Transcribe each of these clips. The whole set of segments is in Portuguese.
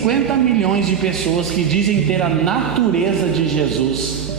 50 milhões de pessoas que dizem ter a natureza de Jesus,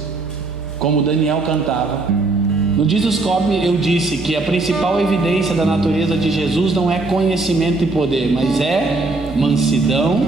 como Daniel cantava. No Dizoscope eu disse que a principal evidência da natureza de Jesus não é conhecimento e poder, mas é mansidão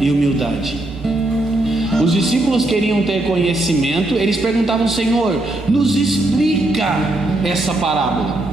e humildade. Os discípulos queriam ter conhecimento, eles perguntavam: Senhor, nos explica essa parábola.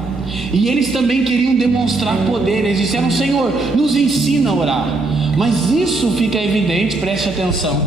E eles também queriam demonstrar poder, eles disseram: Senhor, nos ensina a orar. Mas isso fica evidente, preste atenção,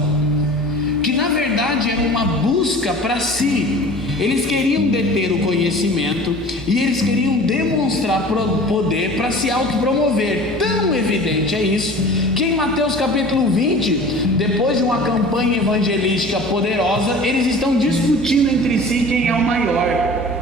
que na verdade era uma busca para si. Eles queriam deter o conhecimento e eles queriam demonstrar poder para se autopromover. Tão evidente é isso, que em Mateus capítulo 20, depois de uma campanha evangelística poderosa, eles estão discutindo entre si quem é o maior.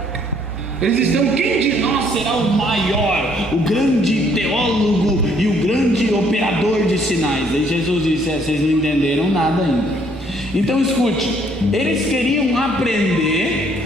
Eles estão: quem de nós será o maior, o grande teólogo e o grande operador de sinais? Aí Jesus disse: vocês não entenderam nada ainda. Então escute, eles queriam aprender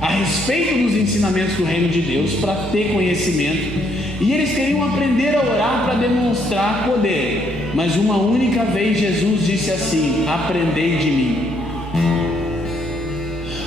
a respeito dos ensinamentos do reino de Deus para ter conhecimento, e eles queriam aprender a orar para demonstrar poder. Mas uma única vez Jesus disse assim: aprendei de mim.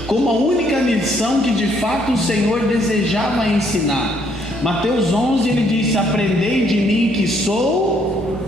Como a única lição que de fato o Senhor desejava ensinar. Mateus 11 ele disse: aprendei de mim que sou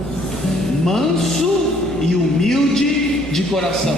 manso e humilde de coração.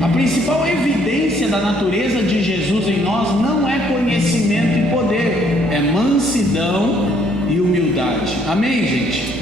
A principal evidência da natureza de Jesus em nós não é conhecimento e poder, é mansidão e humildade. Amém, gente?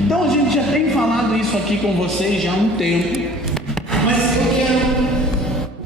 Então a gente já tem falado isso aqui com vocês já há um tempo, mas eu quero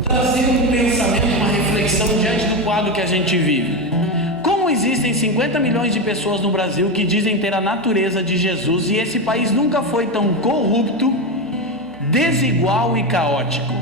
trazer um pensamento, uma reflexão diante do quadro que a gente vive. Como existem 50 milhões de pessoas no Brasil que dizem ter a natureza de Jesus, e esse país nunca foi tão corrupto, desigual e caótico?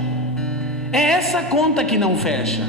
É essa conta que não fecha.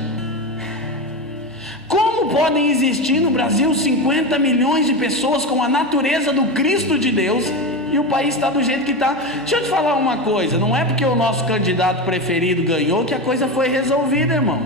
Como podem existir no Brasil 50 milhões de pessoas com a natureza do Cristo de Deus e o país está do jeito que está? Deixa eu te falar uma coisa: não é porque o nosso candidato preferido ganhou que a coisa foi resolvida, irmão.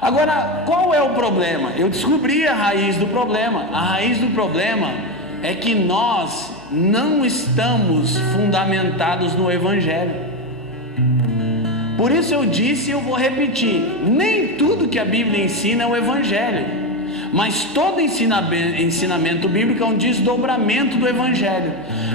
Agora, qual é o problema? Eu descobri a raiz do problema. A raiz do problema é que nós não estamos fundamentados no Evangelho. Por isso eu disse e eu vou repetir: nem tudo que a Bíblia ensina é o Evangelho, mas todo ensinamento bíblico é um desdobramento do Evangelho.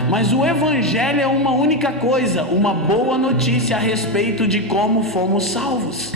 Mas o Evangelho é uma única coisa, uma boa notícia a respeito de como fomos salvos.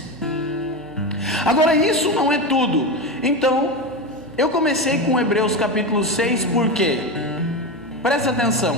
Agora, isso não é tudo. Então, eu comecei com Hebreus capítulo 6, por quê? Presta atenção.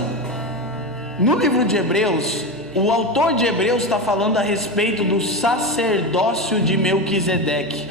No livro de Hebreus, o autor de Hebreus está falando a respeito do sacerdócio de Melquisedeque.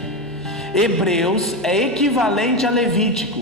Hebreus é equivalente a Levítico.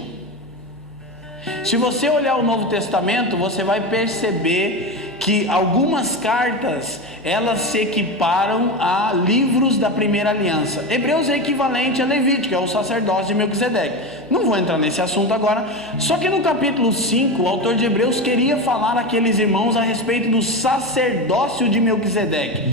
Se você olhar o Novo Testamento, você vai perceber que algumas cartas elas se equiparam a livros da primeira aliança. Hebreus é equivalente a Levítico, é o sacerdócio de Melquisedeque. Não vou entrar nesse assunto agora. Só que no capítulo 5, o autor de Hebreus queria falar àqueles irmãos a respeito do sacerdócio de Melquisedeque.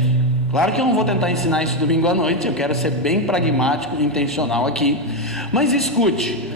Claro que eu não vou tentar ensinar isso domingo à noite, eu quero ser bem pragmático e intencional aqui. Mas escute,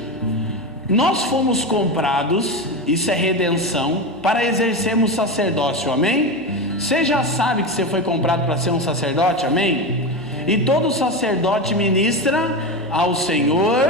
nós fomos comprados, isso é redenção, para exercermos sacerdócio, amém? Você já sabe que você foi comprado para ser um sacerdote, amém? E todo sacerdote ministra ao Senhor,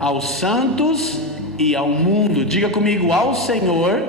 aos santos e ao mundo. Diga comigo: ao Senhor,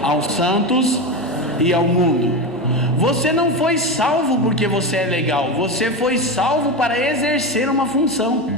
aos santos e ao mundo. Você não foi salvo porque você é legal, você foi salvo para exercer uma função.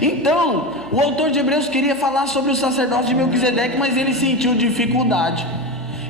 Então, o autor de Hebreus queria falar sobre o sacerdócio de Melquisedeque, mas ele sentiu dificuldade.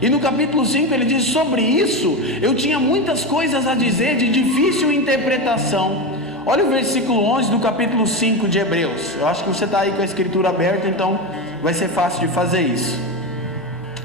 E no capítulo 5 ele diz: sobre isso eu tinha muitas coisas a dizer de difícil interpretação. Olha o versículo 11 do capítulo 5 de Hebreus. Eu acho que você está aí com a escritura aberta, então vai ser fácil de fazer isso.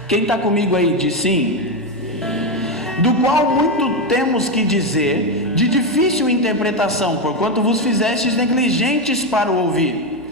Quem está comigo aí diz sim. Do qual muito temos que dizer, de difícil interpretação, porquanto vos fizestes negligentes para o ouvir.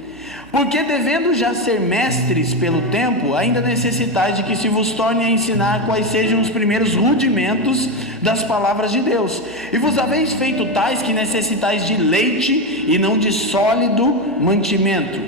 Porque devendo já ser mestres pelo tempo, ainda necessitais de que se vos torne a ensinar quais sejam os primeiros rudimentos das palavras de Deus. E vos haveis feito tais que necessitais de leite e não de sólido mantimento.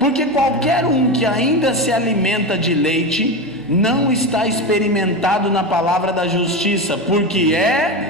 Porque qualquer um que ainda se alimenta de leite não está experimentado na palavra da justiça, porque é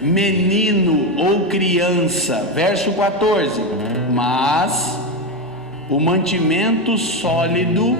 menino ou criança. Verso 14: mas o mantimento sólido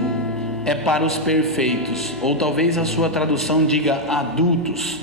é para os perfeitos, ou talvez a sua tradução diga adultos,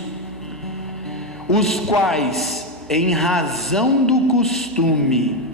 os quais, em razão do costume,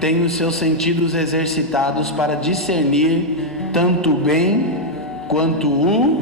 têm os seus sentidos exercitados para discernir tanto o bem quanto o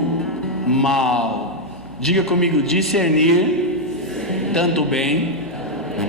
mal. Diga comigo: discernir tanto o bem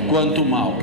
quanto o mal.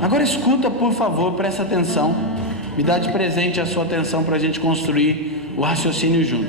Agora escuta, por favor, presta atenção. Me dá de presente a sua atenção para a gente construir o raciocínio junto.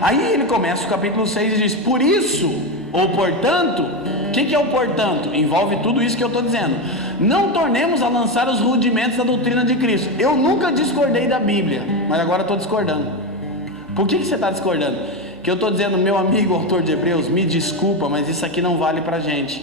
Aí ele começa o capítulo 6 e diz: por isso, ou portanto. O que é o portanto? Envolve tudo isso que eu estou dizendo. Não tornemos a lançar os rudimentos da doutrina de Cristo. Eu nunca discordei da Bíblia, mas agora estou discordando. Por que você está discordando? Que eu estou dizendo: meu amigo autor de Hebreus, me desculpa, mas isso aqui não vale para a gente.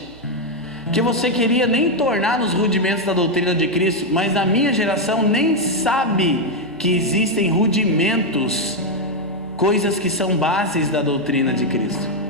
Que você queria nem tornar nos rudimentos da doutrina de Cristo, mas na minha geração nem sabe que existem rudimentos, coisas que são bases da doutrina de Cristo.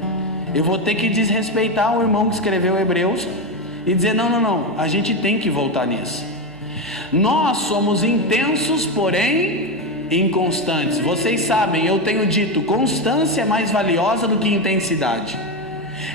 Eu vou ter que desrespeitar o irmão que escreveu Hebreus e dizer: não, a gente tem que voltar nisso. Nós somos intensos, porém inconstantes. Vocês sabem, eu tenho dito, constância é mais valiosa do que intensidade.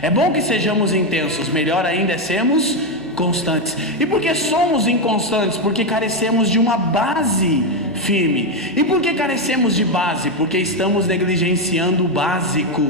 É bom que sejamos intensos, melhor ainda é sermos constantes. E por que somos inconstantes? Porque carecemos de uma base firme. E por que carecemos de base? Porque estamos negligenciando o básico.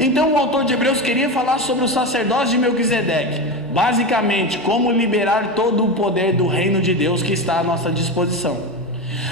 Então o autor de Hebreus queria falar sobre o sacerdócio de Melquisedeque, basicamente como liberar todo o poder do reino de Deus que está à nossa disposição.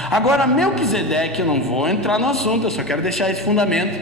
Agora, Melquisedeque, eu não vou entrar no assunto, eu só quero deixar esse fundamento.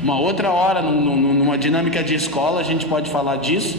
Uma outra hora, numa dinâmica de escola, a gente pode falar disso.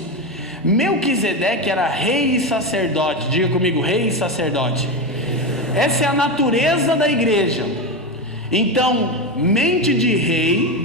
Melquisedeque era rei e sacerdote. Diga comigo: rei e sacerdote. Essa é a natureza da igreja. Então, mente de rei,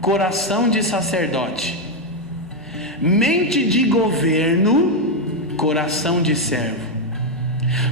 coração de sacerdote. Mente de governo, coração de servo.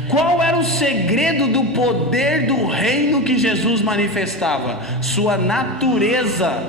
Qual era o segredo do poder do reino que Jesus manifestava? Sua natureza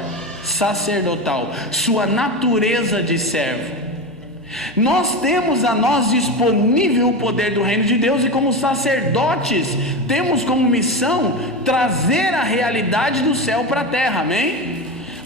sacerdotal, sua natureza de servo. Nós temos a nós disponível o poder do reino de Deus, e como sacerdotes temos como missão trazer a realidade do céu para a terra, amém?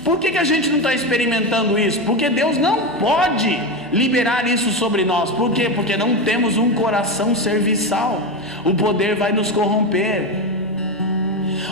Por que a gente não está experimentando isso? Porque Deus não pode liberar isso sobre nós. Por quê? Porque não temos um coração serviçal. O poder vai nos corromper.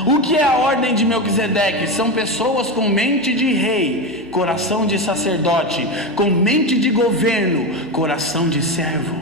O que é a ordem de Melquisedeque? São pessoas com mente de rei, coração de sacerdote, com mente de governo, coração de servo.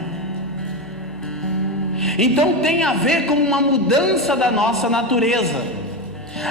Então tem a ver com uma mudança da nossa natureza.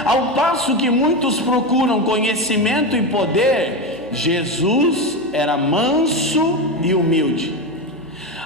Ao passo que muitos procuram conhecimento e poder, Jesus era manso e humilde.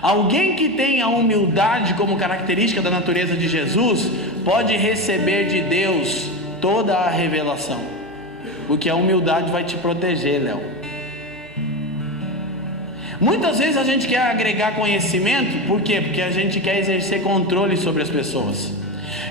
Alguém que tem a humildade como característica da natureza de Jesus pode receber de Deus toda a revelação, porque a humildade vai te proteger, Léo. Muitas vezes a gente quer agregar conhecimento, por quê? Porque a gente quer exercer controle sobre as pessoas.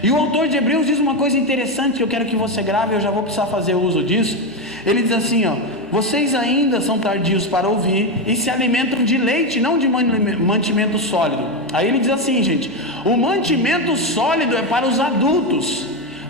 E o autor de Hebreus diz uma coisa interessante que eu quero que você grave, eu já vou precisar fazer uso disso. Ele diz assim, vocês ainda são tardios para ouvir e se alimentam de leite, não de mantimento sólido. Aí ele diz assim, gente: o mantimento sólido é para os adultos,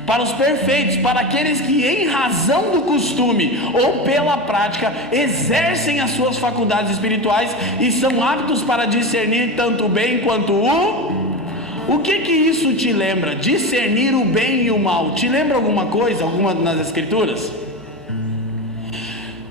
para os perfeitos, para aqueles que em razão do costume ou pela prática exercem as suas faculdades espirituais e são aptos para discernir tanto o bem quanto o que isso te lembra? Discernir o bem e o mal. Te lembra alguma coisa, alguma nas escrituras?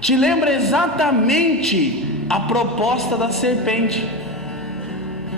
Te lembra exatamente a proposta da serpente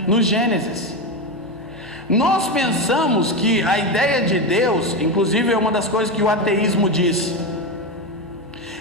no Gênesis. Nós pensamos que a ideia de Deus, inclusive é uma das coisas que o ateísmo diz,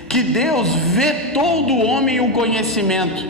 que Deus vetou do homem o conhecimento.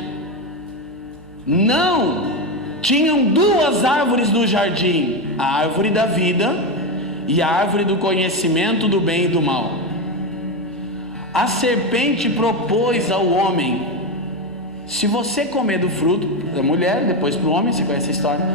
Não! Tinham duas árvores no jardim, a árvore da vida e a árvore do conhecimento do bem e do mal. A serpente propôs ao homem Se você comer do fruto da mulher, depois para o homem, você conhece a história,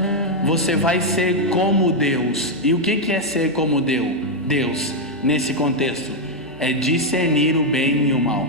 você vai ser como Deus. E o que é ser como Deus nesse contexto? É discernir o bem e o mal.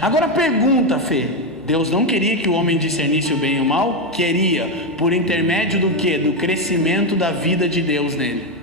Agora pergunta, Fê, Deus não queria que o homem discernisse o bem e o mal? Queria, por intermédio do quê? Do crescimento da vida de Deus nele.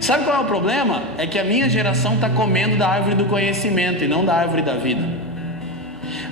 Sabe qual é o problema? É que a minha geração está comendo da árvore do conhecimento e não da árvore da vida.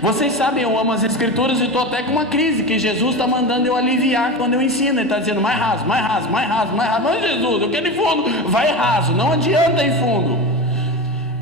Vocês sabem, eu amo as escrituras e estou até com uma crise que Jesus está mandando eu aliviar quando eu ensino. Ele está dizendo mais raso, mais raso, mais raso, mais raso. Mas Jesus, eu quero ir fundo. Vai raso, não adianta ir fundo.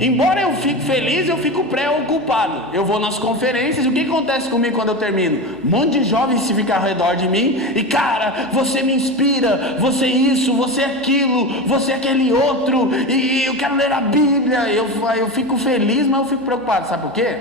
Embora eu fique feliz, eu fico preocupado. Eu vou nas conferências, o que acontece comigo quando eu termino? Um monte de jovens se ficam ao redor de mim e cara, você me inspira, você isso, você aquilo, você aquele outro, e eu quero ler a Bíblia. Eu fico feliz, mas eu fico preocupado, sabe por quê?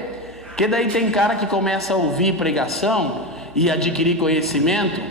Porque daí tem cara que começa a ouvir pregação e adquirir conhecimento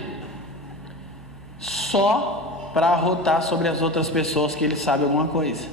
só para arrotar sobre as outras pessoas que ele sabe alguma coisa.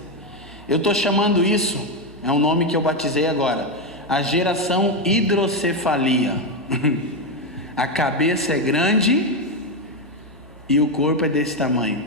Eu estou chamando isso, é um nome que eu batizei agora, a geração hidrocefalia. A cabeça é grande e o corpo é desse tamanho.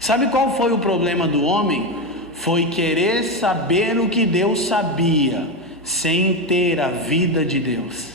Sabe qual foi o problema do homem? Foi querer saber o que Deus sabia, sem ter a vida de Deus.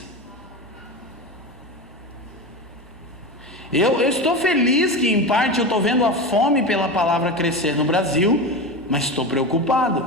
Eu estou feliz que em parte eu estou vendo a fome pela palavra crescer no Brasil, mas estou preocupado.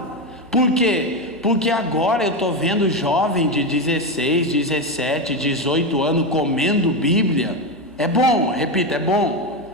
Por quê? Porque agora eu estou vendo jovem de 16, 17, 18 anos comendo Bíblia. É bom, repito, é bom.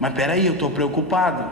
Mas peraí, eu estou preocupado.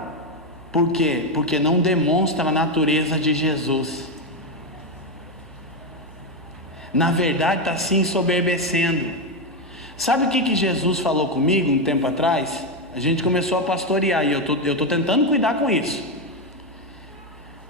Por quê? Porque não demonstra a natureza de Jesus. Na verdade está se ensoberbecendo. Sabe o que Jesus falou comigo um tempo atrás? A gente começou a pastorear e eu estou tentando cuidar com isso.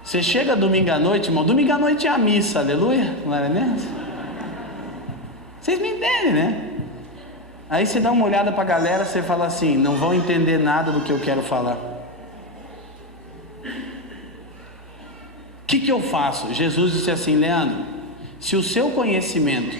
Você chega domingo à noite, irmão, domingo à noite é a missa, aleluia, não era mesmo? Vocês me entendem, né? Aí você dá uma olhada para a galera, você fala assim, não vão entender nada do que eu quero falar. O que eu faço? Jesus disse assim, Leandro, se o seu conhecimento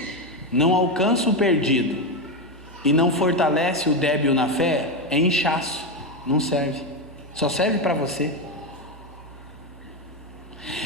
não alcança o perdido e não fortalece o débil na fé, é inchaço, não serve, só serve para você.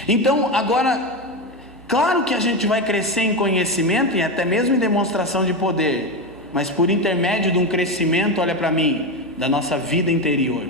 Então agora, claro que a gente vai crescer em conhecimento e até mesmo em demonstração de poder, mas por intermédio de um crescimento, olha para mim, da nossa vida interior,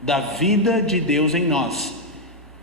da vida de Deus em nós.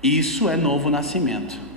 Isso é novo nascimento.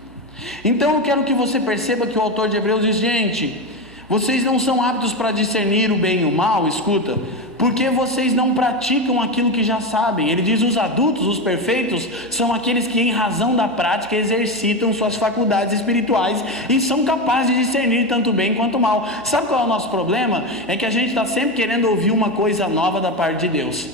Então eu quero que você perceba que o autor de Hebreus diz, gente, vocês não são aptos para discernir o bem e o mal, escuta, porque vocês não praticam aquilo que já sabem. Ele diz, os adultos, os perfeitos, são aqueles que em razão da prática exercitam suas faculdades espirituais e são capazes de discernir tanto o bem quanto o mal. Sabe qual é o nosso problema? É que a gente está sempre querendo ouvir uma coisa nova da parte de Deus.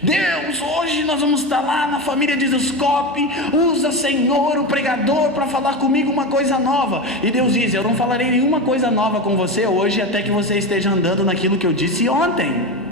Deus, hoje nós vamos estar lá na família de Zuscope, usa Senhor, o pregador, para falar comigo uma coisa nova. E Deus diz, eu não falarei nenhuma coisa nova com você hoje, até que você esteja andando naquilo que eu disse ontem.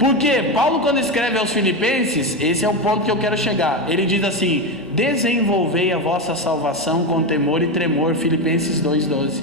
Porque Paulo, quando escreve aos Filipenses, esse é o ponto que eu quero chegar, ele diz assim, desenvolvei a vossa salvação com temor e tremor, Filipenses 2,12.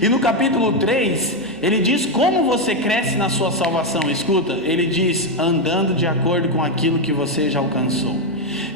E no capítulo 3, ele diz como você cresce na sua salvação, escuta, ele diz, andando de acordo com aquilo que você já alcançou.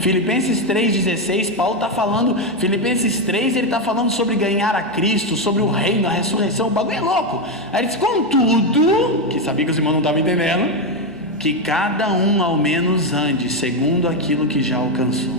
Filipenses 3,16, Paulo está falando, Filipenses 3, ele está falando sobre ganhar a Cristo, sobre o reino, a ressurreição, o bagulho é louco. Aí ele diz, contudo, que sabia que os irmãos não estavam entendendo, que cada um ao menos ande segundo aquilo que já alcançou.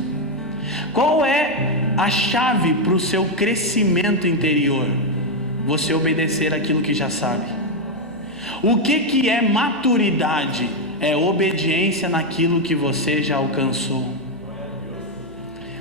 Qual é a chave para o seu crescimento interior? Você obedecer aquilo que já sabe. O que é maturidade? É obediência naquilo que você já alcançou.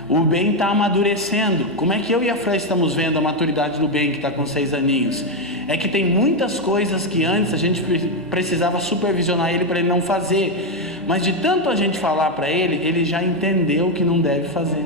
O bem está amadurecendo. Como é que eu e a Fran estamos vendo a maturidade do bem, que está com 6 aninhos? É que tem muitas coisas que antes a gente precisava supervisionar ele para ele não fazer, mas de tanto a gente falar para ele, ele já entendeu que não deve fazer.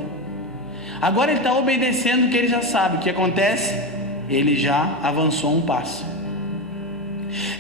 Agora ele está obedecendo o que ele já sabe. O que acontece? Ele já avançou um passo,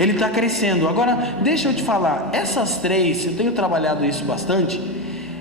ele está crescendo. Agora deixa eu te falar, essas 3, eu tenho trabalhado isso bastante,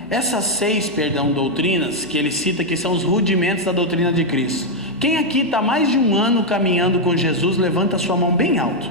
Essas 6, doutrinas que ele cita que são os rudimentos da doutrina de Cristo. Quem aqui está mais de um ano caminhando com Jesus, levanta a sua mão bem alto.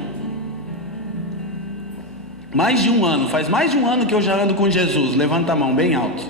Mais de um ano, faz mais de um ano que eu já ando com Jesus, levanta a mão bem alto.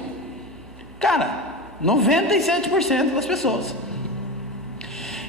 Cara, 97% das pessoas.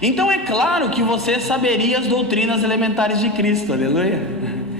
Então é claro que você saberia as doutrinas elementares de Cristo, aleluia.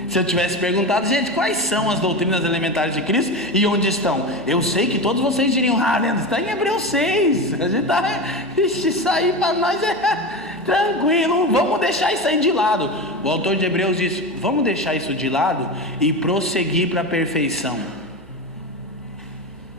Se eu tivesse perguntado, gente, quais são as doutrinas elementares de Cristo e onde estão? Eu sei que todos vocês diriam, Leandro, está em Hebreus 6, a gente está, isso aí para nós é tranquilo, vamos deixar isso aí de lado. O autor de Hebreus diz, vamos deixar isso de lado e prosseguir para a perfeição.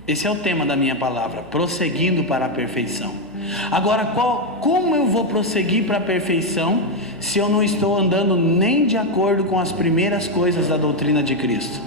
Esse é o tema da minha palavra, prosseguindo para a perfeição. Agora, como eu vou prosseguir para a perfeição se eu não estou andando nem de acordo com as primeiras coisas da doutrina de Cristo?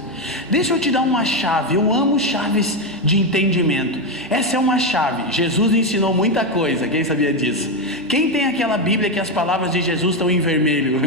Deixa eu te dar uma chave. Eu amo chaves de entendimento. Essa é uma chave. Jesus ensinou muita coisa. Quem sabia disso? Quem tem aquela Bíblia que as palavras de Jesus estão em vermelho?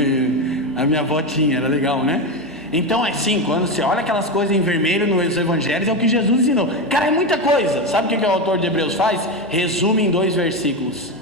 A minha avó tinha, era legal, né? Então é assim, quando você olha aquelas coisas em vermelho nos evangelhos, é o que Jesus ensinou. Cara, é muita coisa. Sabe o que o autor de Hebreus faz? Resume em 2 versículos.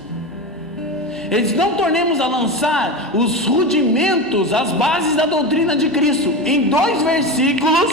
Ele diz, não tornemos a lançar os rudimentos, as bases da doutrina de Cristo. Em 2 versículos,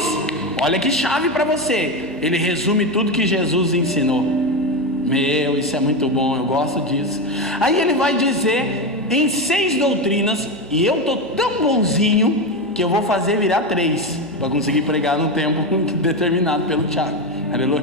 olha que chave para você. Ele resume tudo que Jesus ensinou. Meu, isso é muito bom, eu gosto disso. Aí ele vai dizer em 6 doutrinas, e eu estou tão bonzinho que eu vou fazer virar 3 para conseguir pregar no tempo determinado pelo Tiago. Aleluia.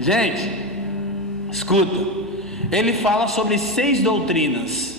Gente, escuta. Ele fala sobre 6 doutrinas: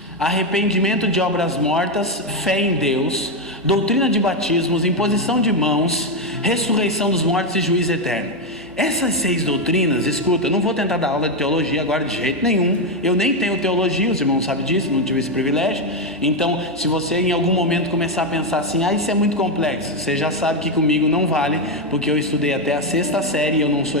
arrependimento de obras mortas, fé em Deus, doutrina de batismos, imposição de mãos, ressurreição dos mortos e juízo eterno. Essas 6 doutrinas, escuta, eu não vou tentar dar aula de teologia agora de jeito nenhum. Eu nem tenho teologia, os irmãos sabem disso, não tive esse privilégio. Então, se você em algum momento começar a pensar assim, isso é muito complexo, você já sabe que comigo não vale, porque eu estudei até a 6ª série e eu não sou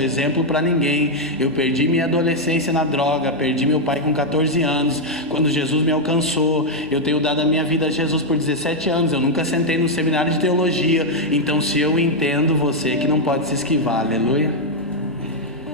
exemplo para ninguém. Eu perdi minha adolescência na droga, perdi meu pai com 14 anos, quando Jesus me alcançou. Eu tenho dado a minha vida a Jesus por 17 anos, eu nunca sentei no seminário de teologia. Então, se eu entendo, você que não pode se esquivar, aleluia.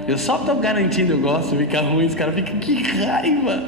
Eu só estou garantindo, eu gosto, fica ruim, os caras ficam, que raiva.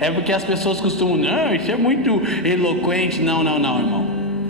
É porque as pessoas costumam, não, isso é muito eloquente. Não, irmão.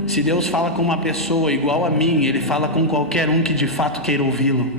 Se Deus fala com uma pessoa igual a mim, Ele fala com qualquer um que de fato queira ouvi-lo.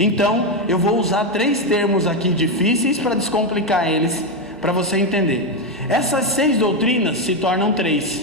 Então, eu vou usar 3 termos aqui difíceis para descomplicar eles, para você entender. Essas 6 doutrinas se tornam 3.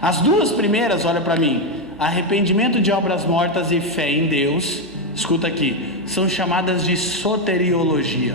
As 2 primeiras, olha para mim, arrependimento de obras mortas e fé em Deus, escuta aqui, são chamadas de soteriologia.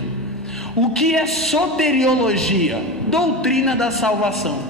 O que é soteriologia? Doutrina da salvação,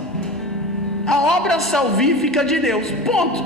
a obra salvífica de Deus, ponto.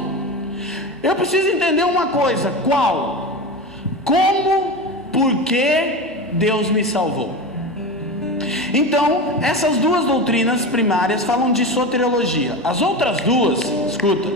Eu preciso entender uma coisa, qual? Como, por que Deus me salvou? Então, essas 2 doutrinas primárias falam de soteriologia. As outras 2, escuta,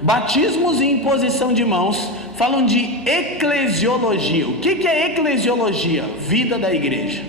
batismos e imposição de mãos, falam de eclesiologia. O que é eclesiologia? Vida da igreja.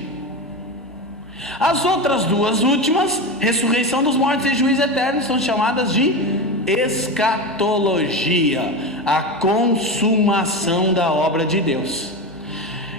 As outras 2 últimas, ressurreição dos mortos e juízo eterno, são chamadas de escatologia, a consumação da obra de Deus.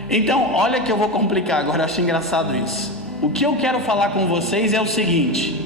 Então, olha que eu vou complicar agora, eu acho engraçado isso. O que eu quero falar com vocês é o seguinte: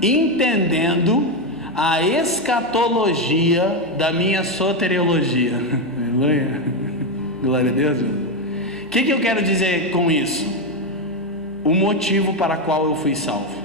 entendendo a escatologia da minha soteriologia. Aleluia. Glória a Deus. O que eu quero dizer com isso? O motivo para qual eu fui salvo.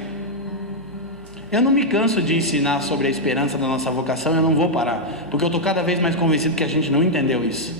Eu não me canso de ensinar sobre a esperança da nossa vocação, eu não vou parar, porque eu estou cada vez mais convencido que a gente não entendeu isso.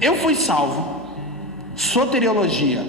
Eu fui salvo, soteriologia,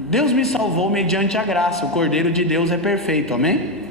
Deus me salvou mediante a graça, o Cordeiro de Deus é perfeito, amém?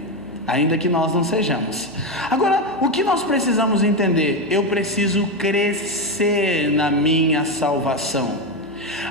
Ainda que nós não sejamos. Agora, o que nós precisamos entender? Eu preciso crescer na minha salvação.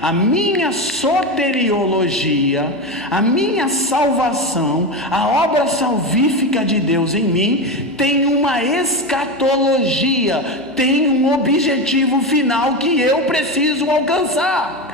A minha soteriologia, a minha salvação, a obra salvífica de Deus em mim, tem uma escatologia, tem um objetivo final que eu preciso alcançar.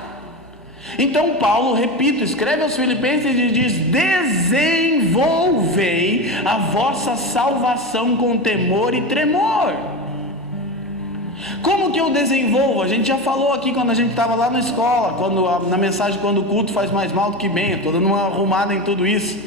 Então Paulo, repito, escreve aos Filipenses e diz: desenvolvei a vossa salvação com temor e tremor. Como que eu desenvolvo? A gente já falou aqui quando a gente estava lá na escola, na mensagem quando o culto faz mais mal do que bem. Eu estou dando uma arrumada em tudo isso.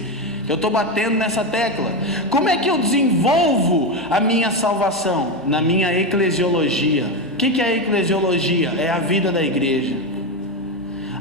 Eu estou batendo nessa tecla. Como é que eu desenvolvo a minha salvação? Na minha eclesiologia. O que é a eclesiologia? É a vida da igreja.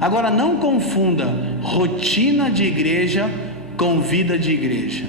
Agora não confunda rotina de igreja com vida de igreja.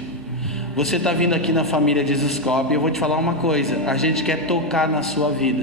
Você está vindo aqui na família de Ziscope, eu vou te falar uma coisa: a gente quer tocar na sua vida.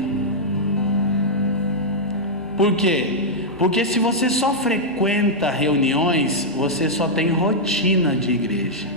Por quê? Porque se você só frequenta reuniões, você só tem rotina de igreja.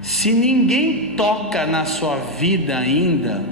Se ninguém toca na sua vida ainda,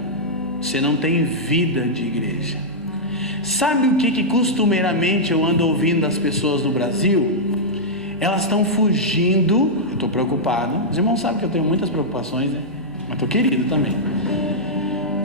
você não tem vida de igreja. Sabe o que costumeiramente eu ando ouvindo das pessoas no Brasil? Elas estão fugindo. Eu estou preocupado. Os irmãos sabem que eu tenho muitas preocupações, né? Mas estou querido também.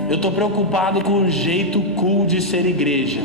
Eu estou preocupado com o jeito cool de ser igreja.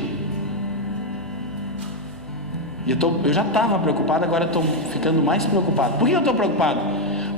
Eu já estava preocupado, agora estou ficando mais preocupado. Por que eu estou preocupado?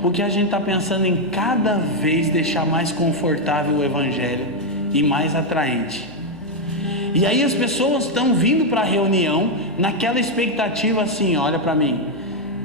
Porque a gente está pensando em cada vez deixar mais confortável o evangelho e mais atraente. E aí as pessoas estão vindo para a reunião naquela expectativa assim: olha para mim,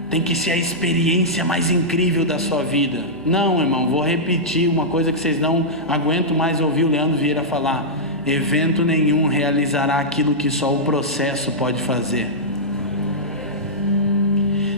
tem que ser a experiência mais incrível da sua vida. Não, irmão, vou repetir uma coisa que vocês não aguentam mais ouvir o Leandro Vieira falar: evento nenhum realizará aquilo que só o processo pode fazer.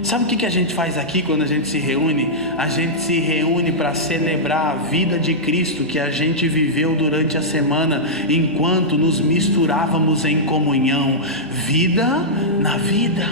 Sabe o que a gente faz aqui quando a gente se reúne? A gente se reúne para celebrar a vida de Cristo que a gente viveu durante a semana, enquanto nos misturávamos em comunhão. Vida na vida.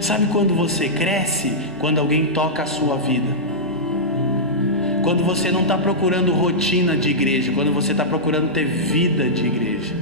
Sabe quando você cresce? Quando alguém toca a sua vida. Quando você não está procurando rotina de igreja, quando você está procurando ter vida de igreja.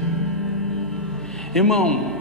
Irmão,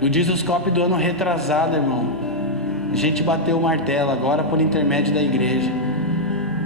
no Jesuscope do ano retrasado, irmão, a gente bateu o martelo agora por intermédio da igreja.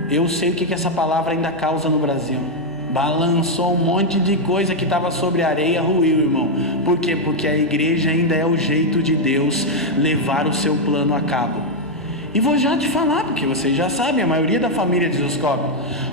Eu sei o que essa palavra ainda causa no Brasil. Balançou um monte de coisa que estava sobre a areia, ruiu, irmão. Por quê? Porque a igreja ainda é o jeito de Deus levar o seu plano a cabo. E vou já te falar, porque vocês já sabem, a maioria da família de Jesuscope.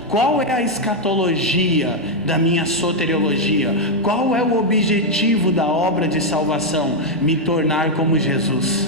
Qual é a escatologia da minha soteriologia? Qual é o objetivo da obra de salvação? Me tornar como Jesus.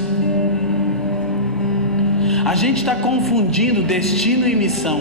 A gente está confundindo destino e missão.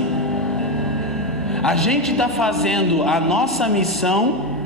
A gente está fazendo a nossa missão,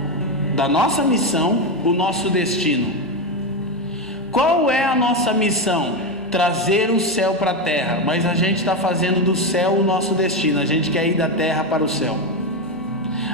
da nossa missão, o nosso destino. Qual é a nossa missão? Trazer o céu para a terra. Mas a gente está fazendo do céu o nosso destino. A gente quer ir da terra para o céu.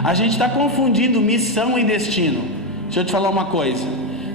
A gente está confundindo missão e destino. Deixa eu te falar uma coisa.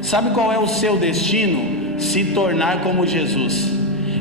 Sabe qual é o seu destino? Se tornar como Jesus.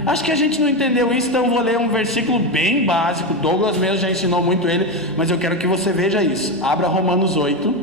Acho que a gente não entendeu isso, então eu vou ler um versículo bem básico. Douglas mesmo já ensinou muito ele, mas eu quero que você veja isso. Abra Romanos 8.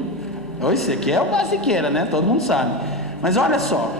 Esse aqui é o basiqueira, né? Todo mundo sabe. Mas olha só,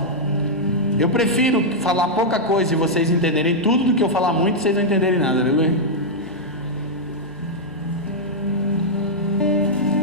eu prefiro falar pouca coisa e vocês entenderem tudo do que eu falar muito e vocês não entenderem nada, viu?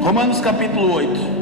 Romanos capítulo 8.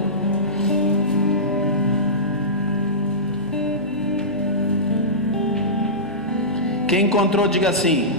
Quem encontrou, diga assim.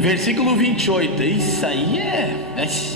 Versículo 28. Isso aí é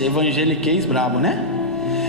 evangeliquez brabo, né?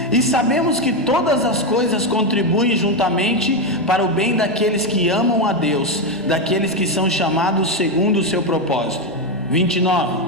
E sabemos que todas as coisas contribuem juntamente para o bem daqueles que amam a Deus, daqueles que são chamados segundo o seu propósito. 29.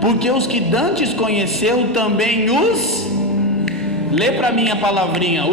Porque os que dantes conheceu também os... Lê para mim a palavrinha.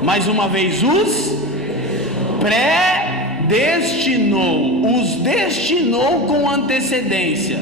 Mais uma vez, os os destinou com antecedência.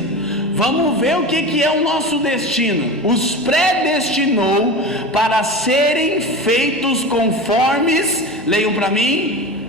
Vamos ver o que é o nosso destino. Os predestinou para serem feitos conformes, leiam para mim,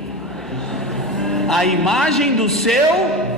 a imagem do seu...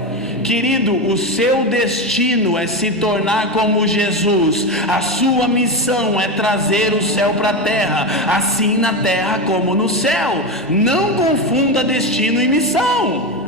Querido, o seu destino é se tornar como Jesus. A sua missão é trazer o céu para a terra, assim na terra como no céu. Não confunda destino e missão.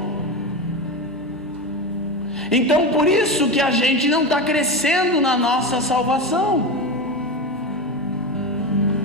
Então por isso que a gente não está crescendo na nossa salvação,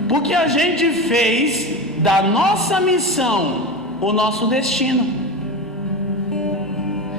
porque a gente fez da nossa missão o nosso destino.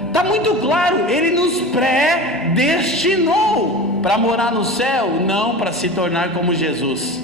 Está muito claro, Ele nos predestinou. Para morar no céu? Não, para se tornar como Jesus.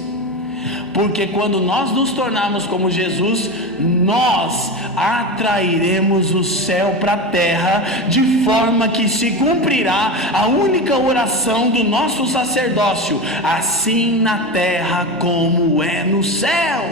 Porque quando nós nos tornarmos como Jesus, nós atrairemos o céu para a terra, de forma que se cumprirá a única oração do nosso sacerdócio, assim na terra como é no céu.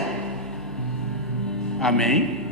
Amém?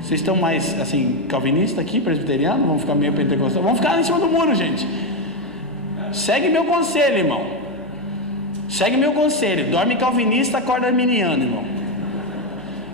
Vocês estão mais assim, calvinista aqui, presbiteriano? Vamos ficar meio pentecostal? Vamos ficar lá em cima do muro, gente. Segue meu conselho, irmão. Segue meu conselho. Dorme calvinista, acorda arminiano, irmão.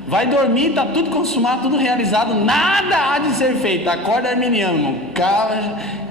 Vai dormir, está tudo consumado, tudo realizado, nada há de ser feito. Acorda arminiano, irmão.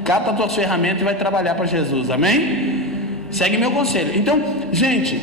Cata tuas ferramentas e vai trabalhar para Jesus, amém? Segue meu conselho. Então, gente,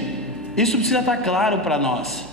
isso precisa estar claro para nós.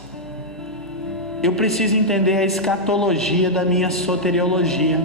Eu preciso entender a escatologia da minha soteriologia.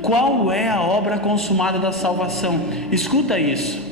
Qual é a obra consumada da salvação? Escuta isso.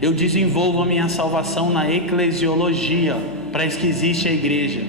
Eu desenvolvo a minha salvação na eclesiologia. Para isso que existe a igreja.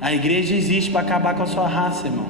A igreja existe para acabar com a sua raça, irmão.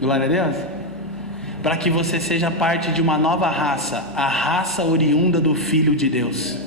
Glória a Deus. Para que você seja parte de uma nova raça, a raça oriunda do Filho de Deus.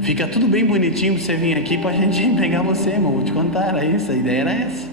Fica tudo bem bonitinho para você vir aqui para a gente pegar você, irmão. Vou te contar, era isso, a ideia era essa.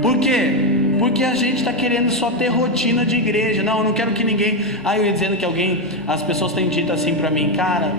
Por quê? Porque a gente está querendo só ter rotina de igreja. Não, eu não quero que ninguém... eu ia dizendo que alguém... As pessoas têm dito assim para mim, cara...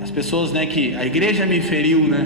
As pessoas, né, que a igreja me feriu, né?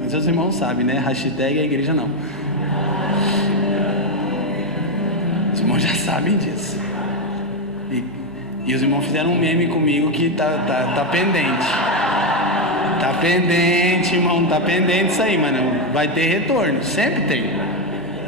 Mas os irmãos sabem, né? Hashtag a igreja não. Os irmãos já sabem disso. E os irmãos fizeram um meme comigo que tá pendente. Tá pendente, irmão. Tá pendente isso aí, mano. Vai ter retorno. Sempre tem.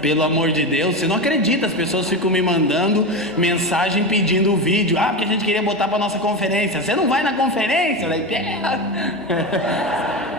Pelo amor de Deus, você não acredita, as pessoas ficam me mandando mensagem pedindo o vídeo. Porque a gente queria botar para nossa conferência. Você não vai na conferência? Eu falei,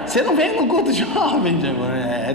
você não vem no culto jovem?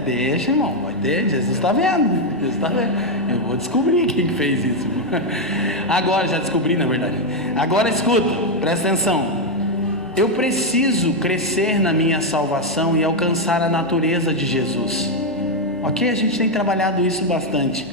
Deixa, irmão, vai ter, Jesus está vendo. Jesus está vendo. Eu vou descobrir quem fez isso. Agora, já descobri na verdade. Agora escuta, presta atenção. Eu preciso crescer na minha salvação e alcançar a natureza de Jesus. Ok? A gente tem trabalhado isso bastante.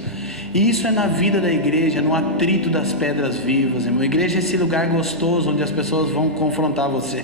E isso é na vida da igreja, no atrito das pedras vivas, irmão. Igreja é esse lugar gostoso onde as pessoas vão confrontar você.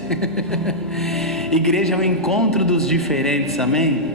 Igreja é o encontro dos diferentes, amém?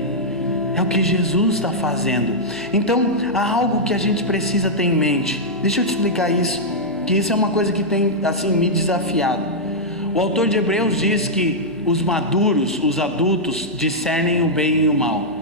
É o que Jesus está fazendo. Então, há algo que a gente precisa ter em mente. Deixa eu te explicar isso, que isso é uma coisa que tem, assim, me desafiado. O autor de Hebreus diz que os maduros, os adultos, discernem o bem e o mal.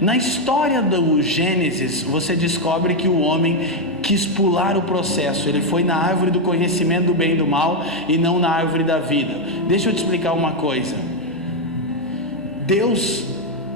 Na história do Gênesis, você descobre que o homem quis pular o processo. Ele foi na árvore do conhecimento do bem e do mal e não na árvore da vida. Deixa eu te explicar uma coisa. Deus,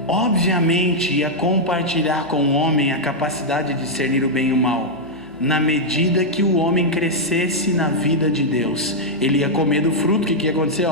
obviamente, ia compartilhar com o homem a capacidade de discernir o bem e o mal. Na medida que o homem crescesse na vida de Deus, ele ia comer do fruto. O que ia acontecer?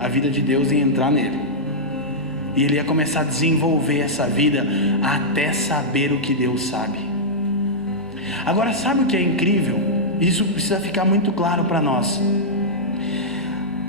A vida de Deus ia entrar nele. E ele ia começar a desenvolver essa vida até saber o que Deus sabe. Agora, sabe o que é incrível? Isso precisa ficar muito claro para nós.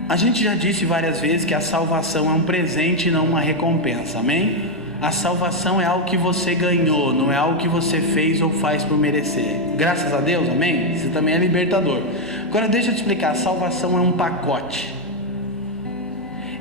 A gente já disse várias vezes que a salvação é um presente e não uma recompensa, amém? A salvação é algo que você ganhou, não é algo que você fez ou faz por merecer. Graças a Deus, amém? Isso também é libertador. Agora deixa eu te explicar, a salvação é um pacote.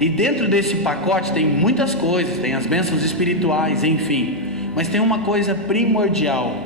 E dentro desse pacote tem muitas coisas, tem as bênçãos espirituais, enfim. Mas tem uma coisa primordial: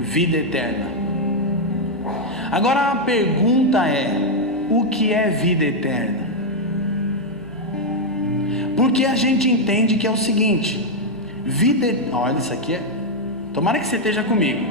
vida eterna. Agora a pergunta é: o que é vida eterna? Porque a gente entende que é o seguinte: olha, isso aqui é... Tomara que você esteja comigo.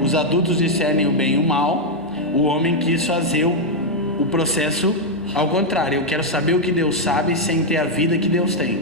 Os adultos discernem o bem e o mal. O homem quis fazer o processo ao contrário. Eu quero saber o que Deus sabe sem ter a vida que Deus tem.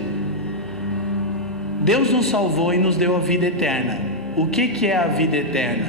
Deus nos salvou e nos deu a vida eterna. O que é a vida eterna?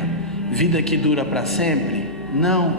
Vida que dura para sempre? Não.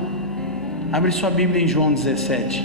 Abre sua Bíblia em João 17.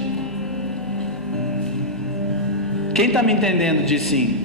Quem está me entendendo diz sim.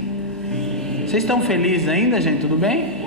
Vocês estão felizes ainda, gente? Tudo bem?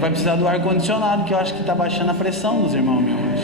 Vai precisar do ar-condicionado, que eu acho que está baixando a pressão dos irmãos meus.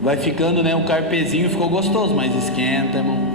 Vai ficando, né? O carpezinho ficou gostoso, mas esquenta, irmão.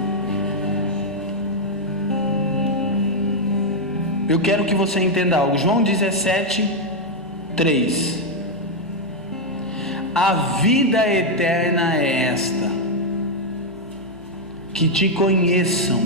Eu quero que você entenda algo. João 17, 3. A vida eterna é esta: que te conheçam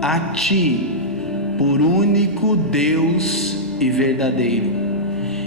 a ti, por único Deus e verdadeiro,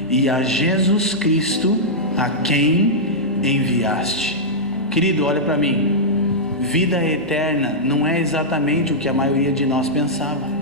e a Jesus Cristo, a quem enviaste. Querido, olha para mim. Vida eterna não é exatamente o que a maioria de nós pensava.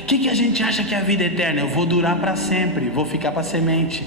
O que a gente acha que é a vida eterna? Eu vou durar para sempre, vou ficar para semente.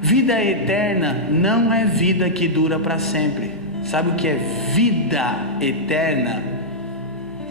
Vida eterna não é vida que dura para sempre. Sabe o que é vida eterna?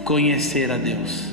Conhecer a Deus.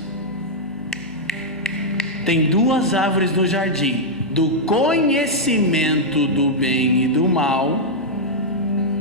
Tem duas árvores no jardim: do conhecimento do bem e do mal,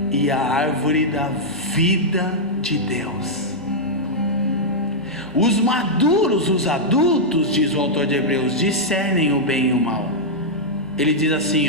e a árvore da vida de Deus. Os maduros, os adultos, diz o autor de Hebreus, discernem o bem e o mal. Ele diz assim,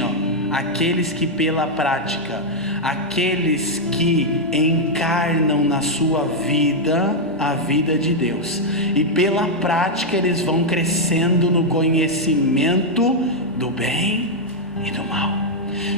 aqueles que pela prática, aqueles que encarnam na sua vida a vida de Deus, e pela prática eles vão crescendo no conhecimento do bem e do mal.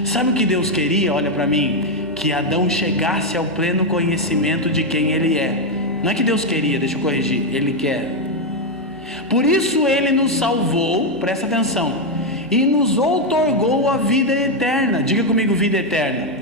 Sabe o que Deus queria? Olha para mim. Que Adão chegasse ao pleno conhecimento de quem ele é. Não é que Deus queria, deixa eu corrigir, Ele quer. Por isso Ele nos salvou, presta atenção, e nos outorgou a vida eterna. Diga comigo, vida eterna.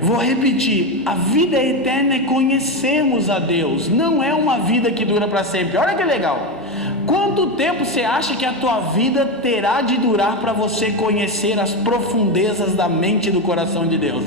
Vou repetir, a vida eterna é conhecermos a Deus, não é uma vida que dura para sempre. Olha que legal. Quanto tempo você acha que a tua vida terá de durar para você conhecer as profundezas da mente e do coração de Deus?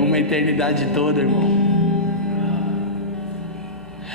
Uma eternidade toda, irmão.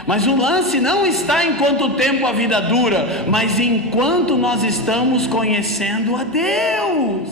Mas o lance não está em quanto tempo a vida dura, mas enquanto nós estamos conhecendo a Deus.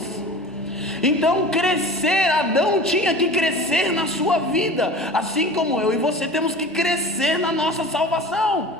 Então crescer, Adão tinha que crescer na sua vida, assim como eu e você temos que crescer na nossa salvação.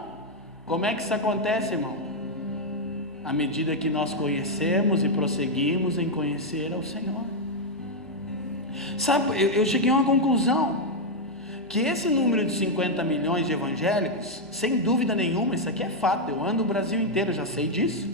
Como é que isso acontece, irmão? À medida que nós conhecemos e prosseguimos em conhecer ao Senhor. Sabe, eu cheguei a uma conclusão, que esse número de 50 milhões de evangélicos, sem dúvida nenhuma, isso aqui é fato, eu ando o Brasil inteiro, já sei disso.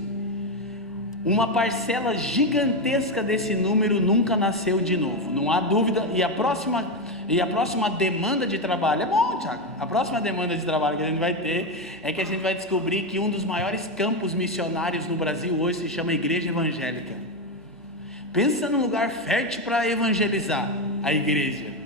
Uma parcela gigantesca desse número nunca nasceu de novo, não há dúvida. E a próxima demanda de trabalho, é bom, Tiago, a próxima demanda de trabalho que a gente vai ter, é que a gente vai descobrir que um dos maiores campos missionários no Brasil hoje se chama Igreja Evangélica. Pensa num lugar fértil para evangelizar a igreja.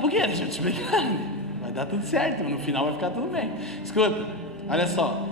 Por quê? Deixa eu te explicar. Vai dar tudo certo, no final vai ficar tudo bem. Escuta, olha só.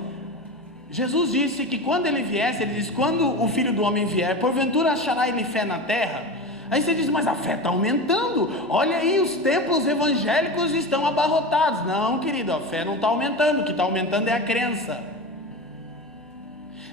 Jesus disse que quando ele viesse, ele disse, quando o Filho do Homem vier, porventura achará ele fé na terra? Aí você diz, mas a fé está aumentando. Olha aí, os templos evangélicos estão abarrotados. Não, querido, a fé não está aumentando. O que está aumentando é a crença.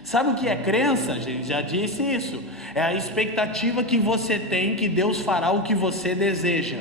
Sabe o que é crença? A gente já disse isso. É a expectativa que você tem que Deus fará o que você deseja.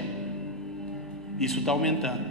Isso está aumentando.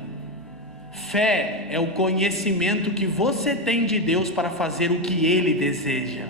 Fé é o conhecimento que você tem de Deus para fazer o que Ele deseja.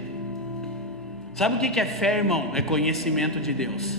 Sabe o que é fé, irmão? É conhecimento de Deus.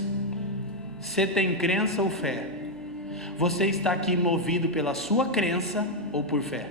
Você tem crença ou fé? Você está aqui movido pela sua crença ou por fé?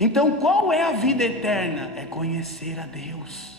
Então qual é a vida eterna? É conhecer a Deus.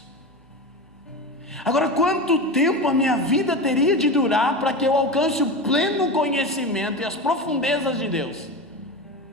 Agora, quanto tempo a minha vida teria de durar para que eu alcance o pleno conhecimento e as profundezas de Deus?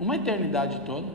Uma eternidade toda.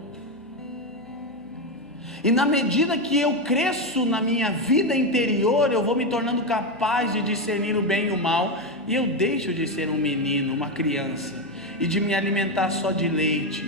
E na medida que eu cresço na minha vida interior, eu vou me tornando capaz de discernir o bem e o mal, e eu deixo de ser um menino, uma criança, e de me alimentar só de leite.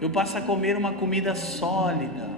Eu passo a comer uma comida sólida.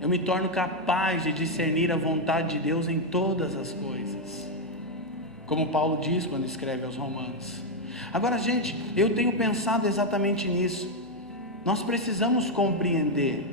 Eu me torno capaz de discernir a vontade de Deus em todas as coisas, como Paulo diz quando escreve aos Romanos. Agora, gente, eu tenho pensado exatamente nisso. Nós precisamos compreender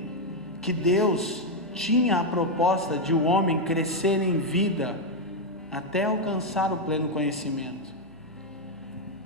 que Deus tinha a proposta de o homem crescer em vida até alcançar o pleno conhecimento.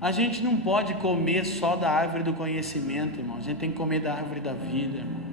A gente não pode comer só da árvore do conhecimento, irmão. A gente tem que comer da árvore da vida, irmão.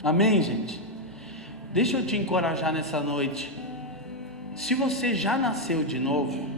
Amém, gente? Deixa eu te encorajar nessa noite. Se você já nasceu de novo,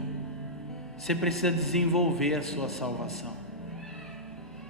você precisa desenvolver a sua salvação.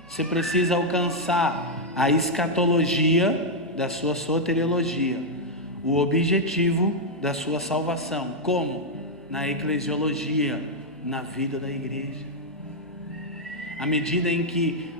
Você precisa alcançar a escatologia da sua soteriologia, o objetivo da sua salvação. Como? Na eclesiologia, na vida da igreja. À medida em que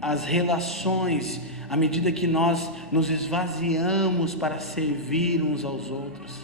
as relações, à medida que nós nos esvaziamos para servir uns aos outros,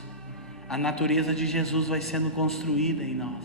a natureza de Jesus vai sendo construída em nós.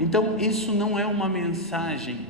Então isso não é uma mensagem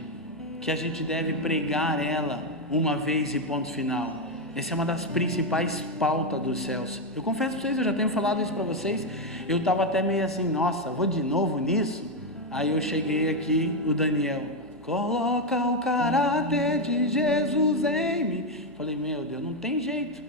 que a gente deve pregar ela uma vez e ponto final. Essa é uma das principais pautas dos céus. Eu confesso para vocês, eu já tenho falado isso para vocês. Eu estava até meio assim, nossa, vou de novo nisso? Aí eu cheguei aqui, o Daniel, coloca o caráter de Jesus em mim. Falei, meu Deus, não tem jeito.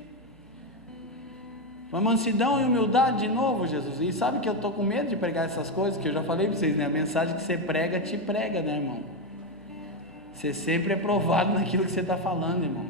Uma mansidão e humildade de novo, Jesus. E sabe que eu estou com medo de pregar essas coisas, que eu já falei para vocês, né? A mensagem que você prega, te prega, né, irmão? Você sempre é provado naquilo que você está falando, irmão.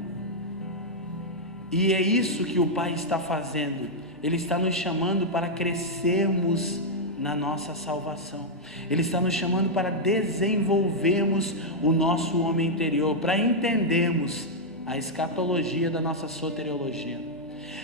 E é isso que o Pai está fazendo. Ele está nos chamando para crescermos na nossa salvação. Ele está nos chamando para desenvolvermos o nosso homem interior, para entendermos a escatologia da nossa soteriologia.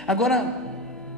Agora,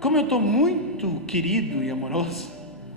como eu estou muito querido e amoroso,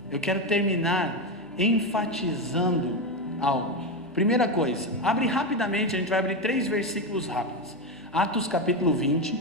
eu quero terminar enfatizando algo. Primeira coisa, abre rapidamente, a gente vai abrir 3 versículos rápidos. Atos capítulo 20,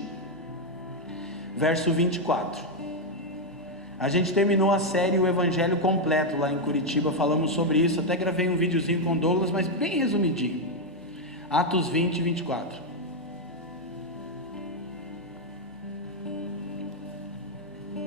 verso 24. A gente terminou a série O Evangelho Completo lá em Curitiba, falamos sobre isso, até gravei um videozinho com Douglas, mas bem resumidinho. Atos 20, 24.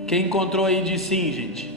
Quem encontrou aí diz sim, gente.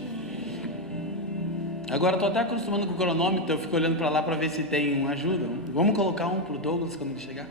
Agora estou até acostumando com o cronômetro, eu fico olhando para lá para ver se tem um ajuda. Vamos colocar um para o Douglas quando ele chegar.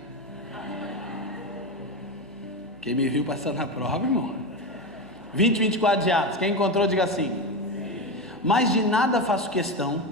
Quem me viu passar na prova, irmão. 20, 24 de Atos. Quem encontrou, diga assim. Mas de nada faço questão,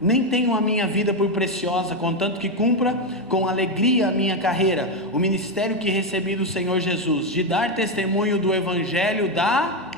nem tenho a minha vida por preciosa, contanto que cumpra com alegria a minha carreira, o ministério que recebi do Senhor Jesus, de dar testemunho do Evangelho da...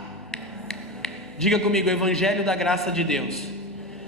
Diga comigo, Evangelho da graça de Deus.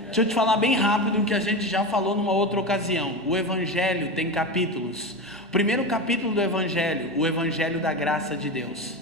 Deixa eu te falar bem rápido o que a gente já falou numa outra ocasião. O Evangelho tem capítulos. O primeiro capítulo do Evangelho, o Evangelho da graça de Deus.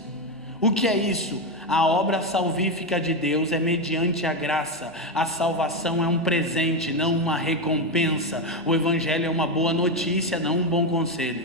O que é isso? A obra salvífica de Deus é mediante a graça. A salvação é um presente, não uma recompensa. O Evangelho é uma boa notícia, não um bom conselho.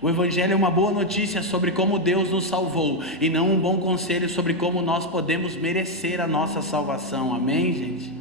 O Evangelho é uma boa notícia sobre como Deus nos salvou, e não um bom conselho sobre como nós podemos merecer a nossa salvação. Amém, gente?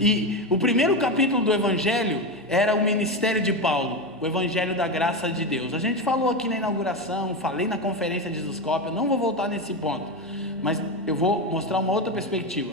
E o primeiro capítulo do Evangelho era o ministério de Paulo, o Evangelho da graça de Deus. A gente falou aqui na inauguração, falei na conferência de Zuscópio, eu não vou voltar nesse ponto, mas eu vou mostrar uma outra perspectiva.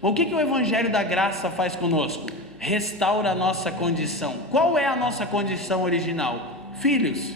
O que o Evangelho da graça faz conosco? Restaura a nossa condição. Qual é a nossa condição original? Filhos.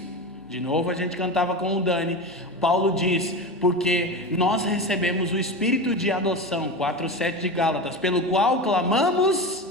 De novo a gente cantava com o Dani. Paulo diz, porque nós recebemos o Espírito de adoção, 4:7 de Gálatas, pelo qual clamamos.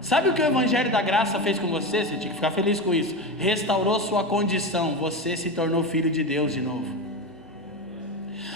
Sabe o que o Evangelho da graça fez com você? Você tinha que ficar feliz com isso. Restaurou sua condição, você se tornou filho de Deus de novo.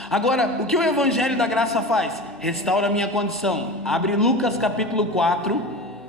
Agora, o que o Evangelho da graça faz? Restaura a minha condição. Abre Lucas capítulo 4,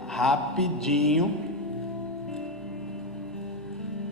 rapidinho,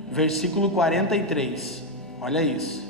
versículo 43, olha isso.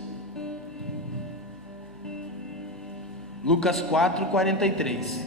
Lucas 4, 43.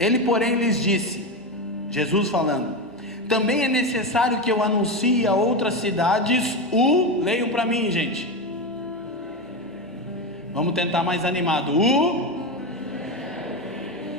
Ele, porém, lhes disse, Jesus falando, também é necessário que eu anuncie a outras cidades leiam para mim, gente. Vamos tentar mais animado.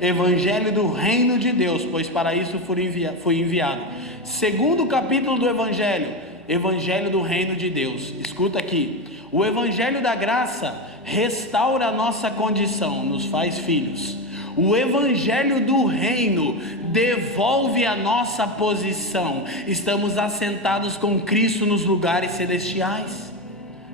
Evangelho do reino de Deus, pois para isso fui enviado. Segundo capítulo do Evangelho, Evangelho do reino de Deus. Escuta aqui, o Evangelho da graça restaura a nossa condição, nos faz filhos. O Evangelho do reino devolve a nossa posição, estamos assentados com Cristo nos lugares celestiais.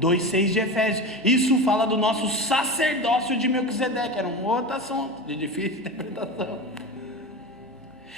2:6 de Efésios, isso fala do nosso sacerdócio de Melquisedeque, era um outro assunto, de difícil interpretação.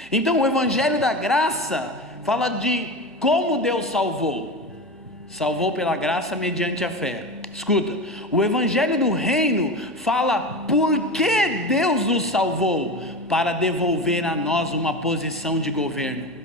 Então o Evangelho da graça fala de como Deus salvou pela graça mediante a fé. Escuta, o evangelho do reino fala por que Deus nos salvou, para devolver a nós uma posição de governo.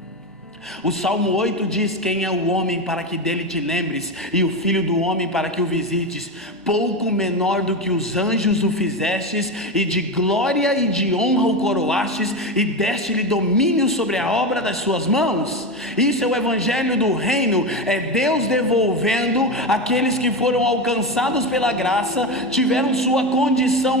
O Salmo 8 diz: quem é o homem para que dele te lembres, e o filho do homem para que o visites? Pouco menor do que os anjos o fizestes, e de glória e de honra o coroastes, e deste-lhe domínio sobre a obra das suas mãos. Isso é o evangelho do reino, é Deus devolvendo aqueles que foram alcançados pela graça, tiveram sua condição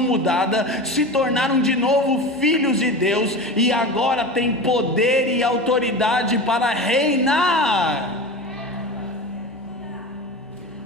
mudada, se tornaram de novo filhos de Deus, e agora têm poder e autoridade para reinar.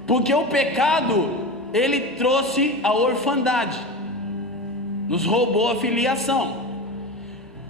Porque o pecado, ele trouxe a orfandade, nos roubou a filiação.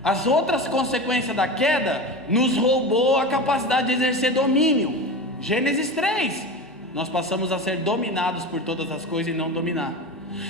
As outras consequências da queda nos roubou a capacidade de exercer domínio. Gênesis 3, nós passamos a ser dominados por todas as coisas e não dominar.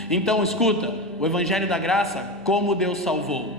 Então escuta, o evangelho da graça, como Deus salvou?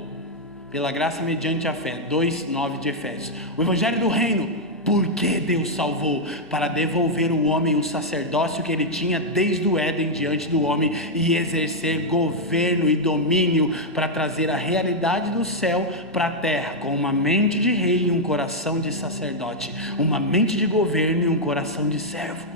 Pela graça mediante a fé, 2:9 de Efésios. O evangelho do reino, por que Deus salvou? Para devolver o homem o sacerdócio que ele tinha desde o Éden diante do homem, e exercer governo e domínio, para trazer a realidade do céu para a terra, com uma mente de rei e um coração de sacerdote, uma mente de governo e um coração de servo.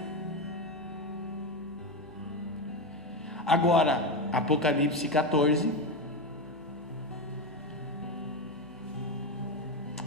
Agora, Apocalipse 14.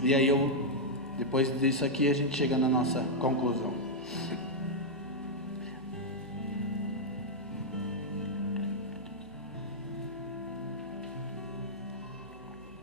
E aí depois disso aqui a gente chega na nossa conclusão.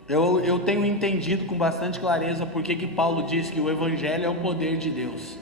Eu tenho entendido com bastante clareza porque que Paulo diz que o evangelho é o poder de Deus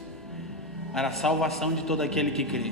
para a salvação de todo aquele que crê.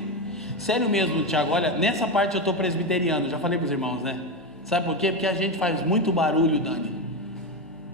Sério mesmo, Tiago, olha, nessa parte eu estou presbiteriano, já falei para os irmãos, né? Sabe por quê? Porque a gente faz muito barulho, Dani,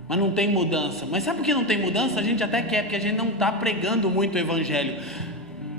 mas não tem mudança. Mas sabe por que não tem mudança? A gente até quer, porque a gente não está pregando muito o evangelho.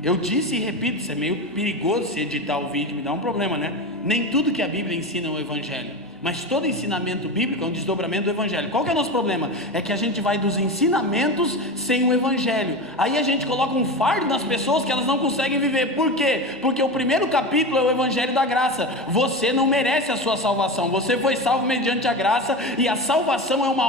Eu disse e repito, isso é meio perigoso se editar o vídeo, me dá um problema, né? Nem tudo que a Bíblia ensina é o evangelho, mas todo ensinamento bíblico é um desdobramento do evangelho. Qual que é o nosso problema? É que a gente vai dos ensinamentos sem o evangelho. Aí a gente coloca um fardo nas pessoas que elas não conseguem viver. Por quê? Porque o primeiro capítulo é o evangelho da graça. Você não merece a sua salvação, você foi salvo mediante a graça, e a salvação é uma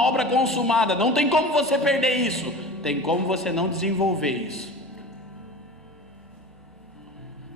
obra consumada. Não tem como você perder isso, tem como você não desenvolver isso,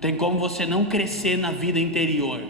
tem como você não crescer na vida interior.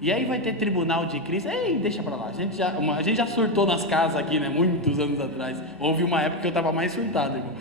E aí vai ter tribunal de Cristo. Ei, deixa pra lá, a gente já surtou nas casas aqui, né, muitos anos atrás. Houve uma época que eu estava mais surtado, irmão.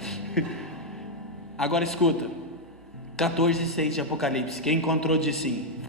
Agora escuta, 14:6 de Apocalipse. Quem encontrou diz sim: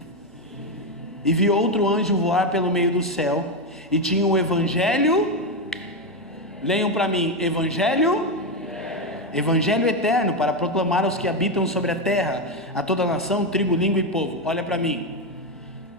e vi outro anjo voar pelo meio do céu, e tinha o evangelho, leiam para mim, evangelho eterno, para proclamar aos que habitam sobre a terra, a toda nação, tribo, língua e povo. Olha para mim,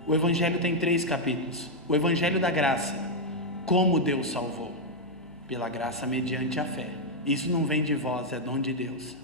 o evangelho tem 3 capítulos. O evangelho da graça, como Deus salvou, pela graça mediante a fé. Isso não vem de vós, é dom de Deus.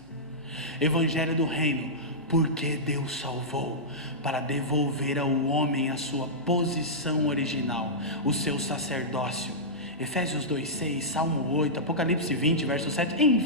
Evangelho do reino, porque Deus salvou, para devolver ao homem a sua posição original, o seu sacerdócio. Efésios 2:6, Salmo 8, Apocalipse 20, verso 7, em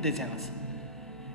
dezenas.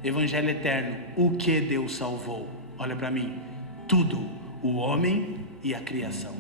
Evangelho eterno, o que Deus salvou? Olha para mim, tudo, o homem e a criação.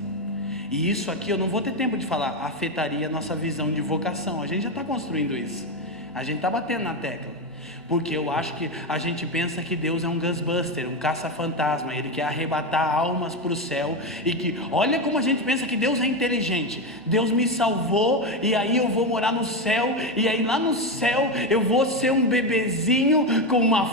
E isso aqui eu não vou ter tempo de falar, afetaria a nossa visão de vocação. A gente já está construindo isso, a gente está batendo na tecla, porque eu acho que a gente pensa que Deus é um Ghostbuster, um caça-fantasma. Ele quer arrebatar almas para o céu, e que, olha como a gente pensa que Deus é inteligente. Deus me salvou, e aí eu vou morar no céu, e aí lá no céu eu vou ser um bebezinho com uma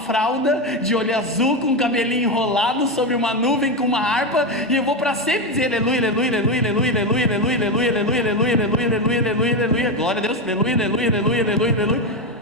fralda de olho azul, com cabelinho enrolado sobre uma nuvem com uma harpa, e eu vou para sempre dizer aleluia, aleluia, aleluia, aleluia, aleluia, aleluia, aleluia, aleluia, aleluia, aleluia, aleluia, aleluia, aleluia, glória a Deus, aleluia, aleluia, aleluia, aleluia, aleluia.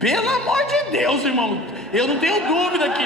Pelo amor de Deus, irmão, eu não tenho dúvida que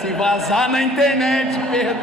se vazar na internet, Pedro.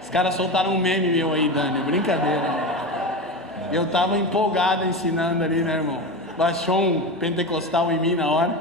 Os caras soltaram um meme meu aí, Dani, brincadeira. Eu tava empolgado ensinando ali, né, irmão? Baixou um pentecostal em mim na hora.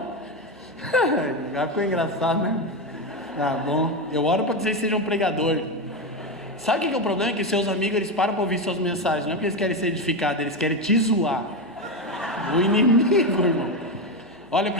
Já ficou engraçado, né? Tá bom, eu oro para que vocês sejam pregadores. Sabe o que é o problema? É que seus amigos, eles param para ouvir suas mensagens. Não é porque eles querem ser edificados, eles querem te zoar. O inimigo, irmão. Olha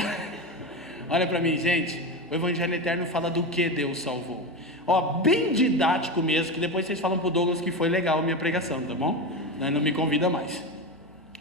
para mim, gente. O Evangelho Eterno fala do que Deus salvou. Ó, bem didático mesmo, que depois vocês falam pro Douglas que foi legal a minha pregação, tá bom? Não me convida mais.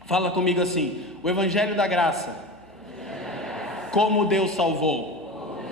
Fala comigo assim: o Evangelho da Graça. Como Deus salvou?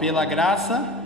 Pela graça,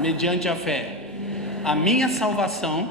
mediante a fé. A minha salvação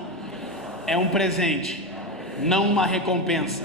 é um presente, não uma recompensa.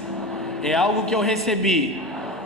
É algo que eu recebi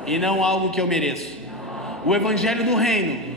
e não algo que eu mereço. O Evangelho do Reino.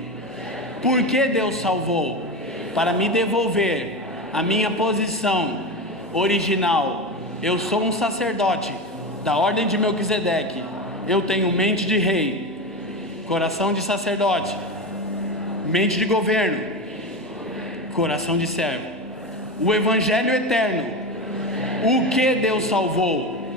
Por que Deus salvou? Para me devolver a minha posição original. Eu sou um sacerdote da ordem de Melquisedeque. Eu tenho mente de rei, coração de sacerdote, mente de governo, coração de servo. O Evangelho eterno. O que Deus salvou?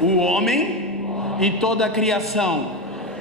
O homem e toda a criação.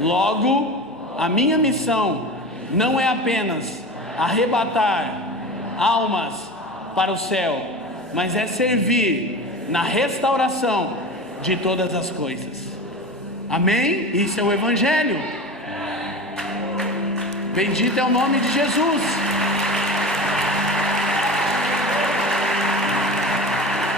Logo, a minha missão não é apenas arrebatar almas para o céu, mas é servir na restauração de todas as coisas. Amém? Isso é o Evangelho. Bendito é o nome de Jesus.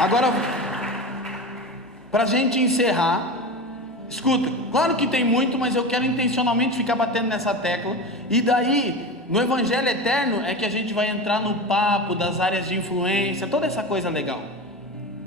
Agora, para a gente encerrar, escuta, claro que tem muito, mas eu quero intencionalmente ficar batendo nessa tecla. E daí, no Evangelho Eterno, é que a gente vai entrar no papo das áreas de influência, toda essa coisa legal.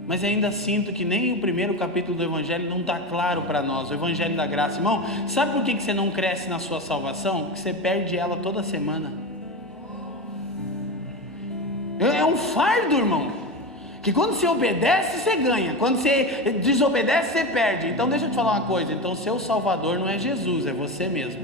Mas ainda sinto que nem o primeiro capítulo do Evangelho não está claro para nós, o Evangelho da Graça. Irmão, sabe por que você não cresce na sua salvação? Porque você perde ela toda semana. É um fardo, irmão. Que quando você obedece, você ganha. Quando você desobedece, você perde. Então deixa eu te falar uma coisa. Então seu Salvador não é Jesus, é você mesmo.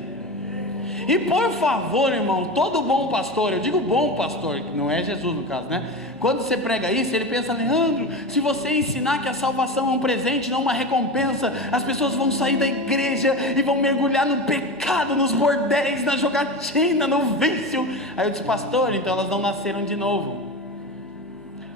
E por favor, irmão, todo bom pastor, eu digo bom pastor, que não é Jesus no caso, né? Quando você prega isso, ele pensa: Leandro, se você ensinar que a salvação é um presente, não uma recompensa, as pessoas vão sair da igreja e vão mergulhar no pecado, nos bordéis, na jogatina, no vício. Aí eu disse: pastor, então elas não nasceram de novo.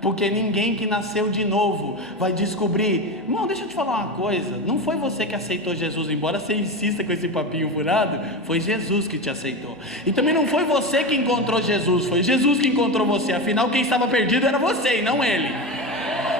Porque ninguém que nasceu de novo vai descobrir. Irmão, deixa eu te falar uma coisa. Não foi você que aceitou Jesus, embora você insista com esse papinho furado. Foi Jesus que te aceitou. E também não foi você que encontrou Jesus, foi Jesus que encontrou você. Afinal, quem estava perdido era você e não ele.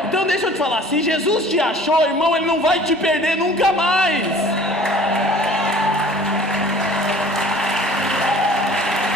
Então deixa eu te falar, se Jesus te achou, irmão, ele não vai te perder nunca mais.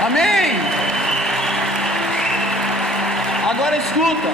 Amém? Agora escuta,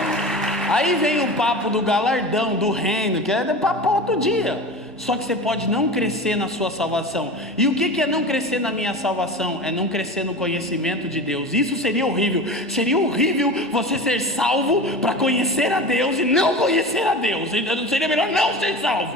aí vem o papo do galardão, do reino, que é papo outro dia. Só que você pode não crescer na sua salvação. E o que é não crescer na minha salvação? É não crescer no conhecimento de Deus. Isso seria horrível. Seria horrível você ser salvo para conhecer a Deus e não conhecer a Deus. Seria melhor não ser salvo.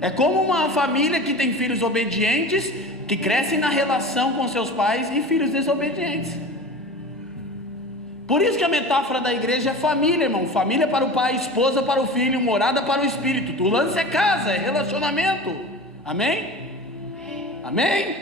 É como uma família que tem filhos obedientes, que crescem na relação com seus pais, e filhos desobedientes. Por isso que a metáfora da igreja é família, irmão. Família para o pai, esposa para o filho, morada para o espírito. O lance é casa, é relacionamento. Amém? Amém?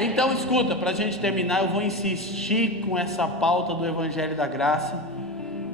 Então escuta, para a gente terminar, eu vou insistir com essa pauta do Evangelho da Graça,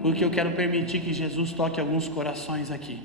porque eu quero permitir que Jesus toque alguns corações aqui.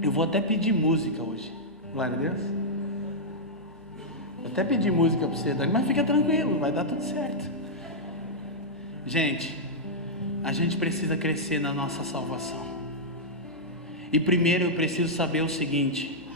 Eu vou até pedir música hoje. Glória a Deus. Vou até pedir música para você, Dani, mas fica tranquilo, vai dar tudo certo. Gente, a gente precisa crescer na nossa salvação. E primeiro eu preciso saber o seguinte: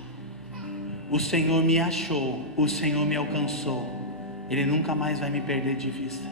o Senhor me achou, o Senhor me alcançou, Ele nunca mais vai me perder de vista.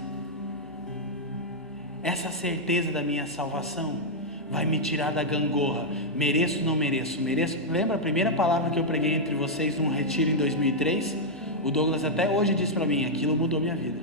Essa certeza da minha salvação vai me tirar da gangorra. Mereço ou não mereço? Mereço. Lembra a primeira palavra que eu preguei entre vocês num retiro em 2003? O Douglas até hoje diz para mim: aquilo mudou minha vida.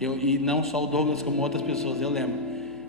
E não só o Douglas, como outras pessoas. Eu lembro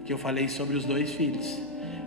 que eu falei sobre os 2 filhos.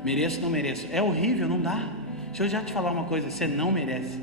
Mereço ou não mereço? É horrível, não dá. Deixa eu já te falar uma coisa: você não merece.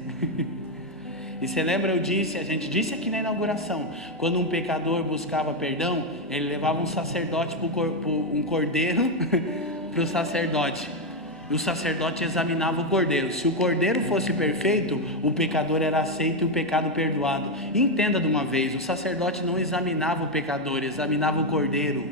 E você lembra, a gente disse aqui na inauguração, quando um pecador buscava perdão, ele levava um sacerdote, um cordeiro para o sacerdote. E o sacerdote examinava o cordeiro. Se o cordeiro fosse perfeito, o pecador era aceito e o pecado perdoado. Entenda de uma vez, o sacerdote não examinava o pecador, examinava o cordeiro.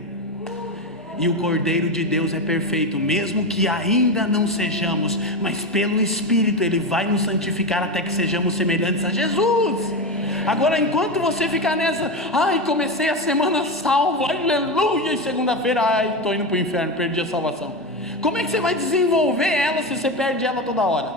E o cordeiro de Deus é perfeito, mesmo que ainda não sejamos, mas pelo Espírito Ele vai nos santificar até que sejamos semelhantes a Jesus. Agora, enquanto você ficar nessa, comecei a semana salvo, aleluia, e segunda-feira, estou indo para o inferno, perdi a salvação. Como é que você vai desenvolver ela se você perde ela toda hora?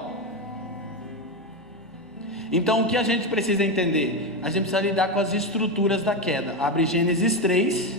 Então, o que a gente precisa entender? A gente precisa lidar com as estruturas da queda. Abre Gênesis 3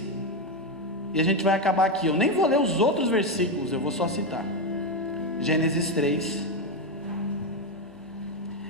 e a gente vai acabar aqui. Eu nem vou ler os outros versículos, eu vou só citar. Gênesis 3.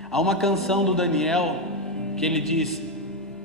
Há uma canção do Daniel que ele diz,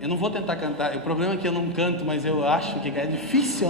eu não vou tentar cantar, o problema é que eu não canto, mas eu acho que é difícil,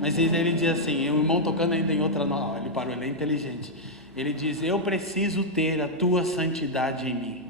mas ele diz assim, o irmão tocando ainda em outra, não, ele parou, ele é inteligente, ele diz, eu preciso ter a tua santidade em mim.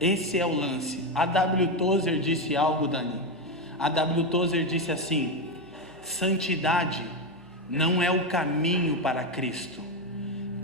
Esse é o lance. A W. Tozer disse algo, Dani. A W. Tozer disse assim, santidade não é o caminho para Cristo,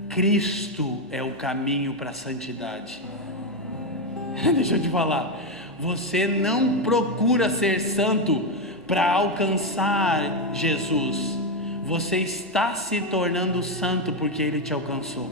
Cristo é o caminho para a santidade. Deixa eu te falar, você não procura ser santo para alcançar Jesus, você está se tornando santo porque Ele te alcançou.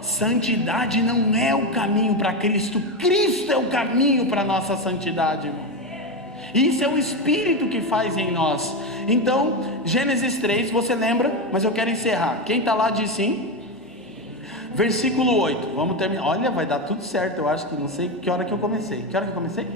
Santidade não é o caminho para Cristo, Cristo é o caminho para a nossa santidade, irmão. Isso é o Espírito que faz em nós. Então, Gênesis 3, você lembra? Mas eu quero encerrar. Quem está lá diz sim. Versículo 8, vamos terminar. Olha, vai dar tudo certo. Eu acho que não sei que hora que eu comecei. Que hora que eu comecei?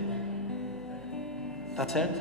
Tá certo?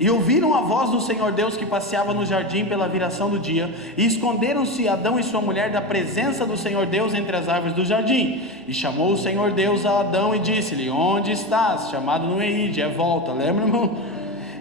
E ouviram a voz do Senhor Deus que passeava no jardim pela viração do dia, e esconderam-se Adão e sua mulher da presença do Senhor Deus entre as árvores do jardim. E chamou o Senhor Deus a Adão e disse-lhe, onde estás? Chamado no Eide, é volta, lembra, irmão?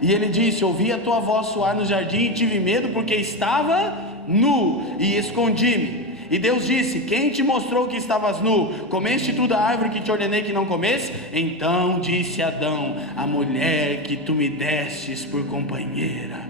E ele disse, ouvi a tua voz soar no jardim e tive medo porque estava nu e escondi-me. E Deus disse, quem te mostrou que estavas nu? Comeste tu da árvore que te ordenei que não comesse? Então disse Adão, a mulher que tu me destes por companheira,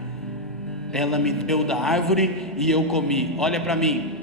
ela me deu da árvore e eu comi. Olha para mim,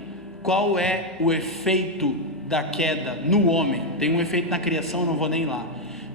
qual é o efeito da queda no homem? Tem um efeito na criação, não vou nem lá.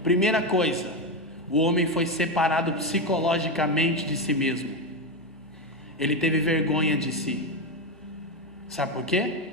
Primeira coisa, o homem foi separado psicologicamente de si mesmo. Ele teve vergonha de si. Sabe por quê?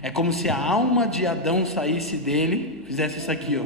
É como se a alma de Adão saísse dele, fizesse isso aqui, ó.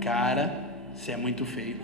Cara, você é muito feio.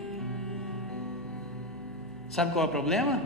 Sabe qual é o problema?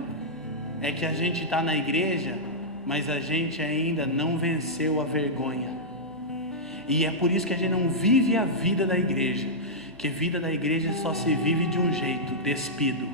É que a gente está na igreja, mas a gente ainda não venceu a vergonha. E é por isso que a gente não vive a vida da igreja. Que vida da igreja só se vive de um jeito, despido.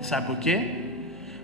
Sabe por quê?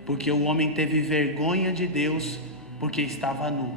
Porque o homem teve vergonha de Deus porque estava nu.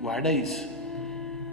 Guarda isso.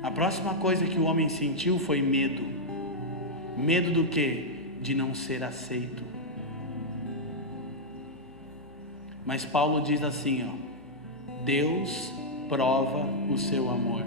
A próxima coisa que o homem sentiu foi medo. Medo do quê? De não ser aceito. Mas Paulo diz assim, ó, Deus prova o seu amor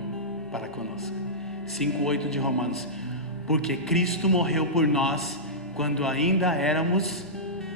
para conosco. 5:8 de Romanos. Porque Cristo morreu por nós quando ainda éramos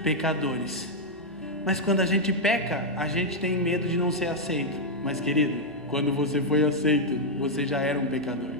pecadores. Mas quando a gente peca, a gente tem medo de não ser aceito. Mas querido, quando você foi aceito, você já era um pecador.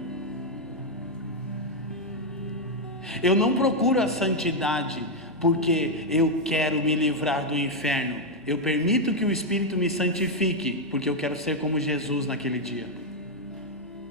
Eu não procuro a santidade porque eu quero me livrar do inferno. Eu permito que o Espírito me santifique porque eu quero ser como Jesus naquele dia.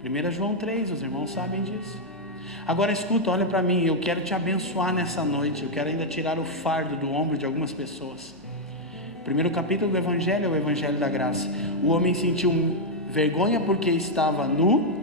1 João 3, os irmãos sabem disso. Agora escuta, olha para mim, eu quero te abençoar nessa noite. Eu quero ainda tirar o fardo do ombro de algumas pessoas. Primeiro capítulo do Evangelho é o Evangelho da Graça. O homem sentiu vergonha porque estava nu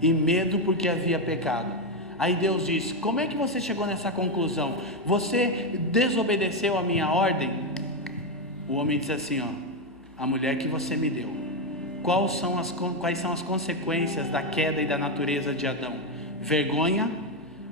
e medo porque havia pecado. Aí Deus diz, como é que você chegou nessa conclusão? Você desobedeceu a minha ordem? O homem diz assim, ó, a mulher que você me deu. Quais são as consequências da queda e da natureza de Adão? Vergonha,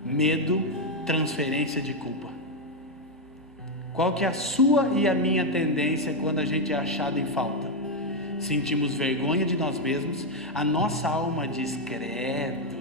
medo, transferência de culpa. Qual que é a sua e a minha tendência quando a gente é achado em falta? Sentimos vergonha de nós mesmos, a nossa alma diz, credo.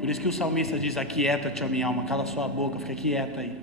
Por isso que o salmista diz, aquieta-te a minha alma, cala sua boca, fica quieta aí.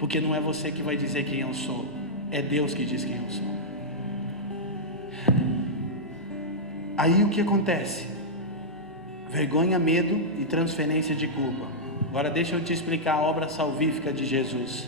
Porque não é você que vai dizer quem eu sou, é Deus que diz quem eu sou. Aí o que acontece? Vergonha, medo e transferência de culpa. Agora deixa eu te explicar a obra salvífica de Jesus.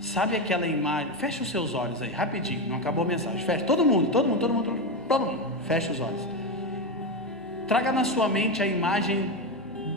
Sabe aquela imagem? Fecha os seus olhos aí, rapidinho, não acabou a mensagem. Fecha, todo mundo. Fecha os olhos. Traga na sua mente a imagem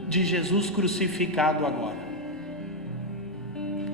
de Jesus crucificado agora.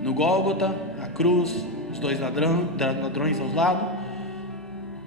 No Gólgota, a cruz, os dois ladrões aos lados.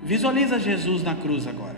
Visualiza Jesus na cruz agora.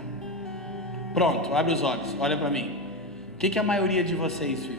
Pronto, abre os olhos, olha para mim. O que a maioria de vocês viu?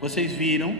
Vocês viram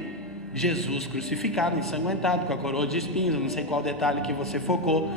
Jesus crucificado, ensanguentado, com a coroa de espinhos. Eu não sei qual detalhe que você focou,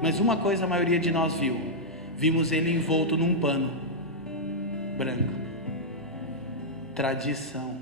mas uma coisa a maioria de nós viu. Vimos ele envolto num pano branco. Tradição.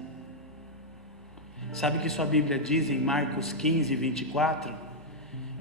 Sabe o que sua Bíblia diz em Marcos 15, 24?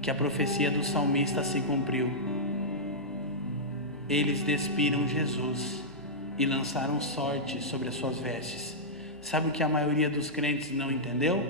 Que a profecia do salmista se cumpriu. Eles despiram Jesus e lançaram sorte sobre as suas vestes. Sabe o que a maioria dos crentes não entendeu?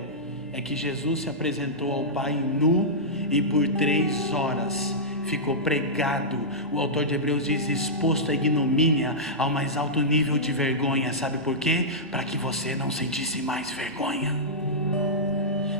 É que Jesus se apresentou ao Pai nu e por 3 horas ficou pregado. O autor de Hebreus diz: exposto à ignomínia, ao mais alto nível de vergonha. Sabe por quê? Para que você não sentisse mais vergonha.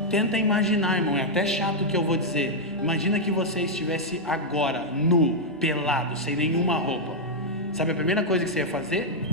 Tenta imaginar, irmão, é até chato o que eu vou dizer. Imagina que você estivesse agora nu, pelado, sem nenhuma roupa. Sabe a primeira coisa que você ia fazer?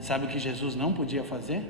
Sabe o que Jesus não podia fazer?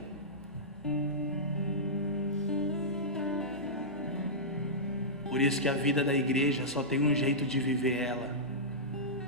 Por isso que a vida da igreja só tem um jeito de viver ela: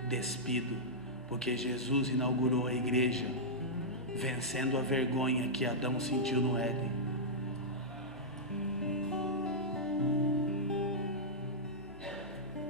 despido. Porque Jesus inaugurou a igreja vencendo a vergonha que Adão sentiu no Éden.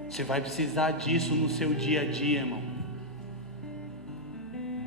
Você vai precisar disso no seu dia a dia, irmão.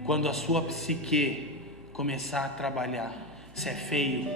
Quando a sua psique começar a trabalhar. Você é feio,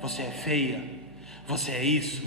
você é feia, você é isso,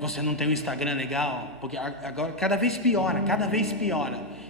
você não tem um Instagram legal, porque agora cada vez piora.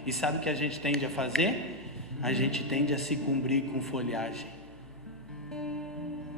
E sabe o que a gente tende a fazer? A gente tende a se cobrir com folhagem.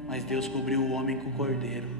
Mas Deus cobriu o homem com o cordeiro.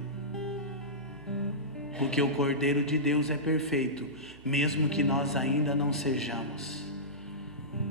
Porque o Cordeiro de Deus é perfeito, mesmo que nós ainda não sejamos.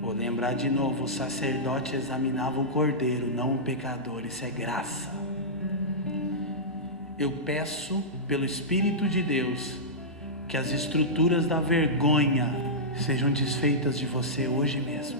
Vou lembrar de novo: o sacerdote examinava o cordeiro, não o pecador. Isso é graça. Eu peço pelo Espírito de Deus que as estruturas da vergonha sejam desfeitas de você hoje mesmo.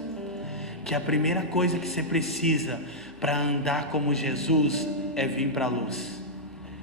Que a primeira coisa que você precisa para andar como Jesus é vir para a luz.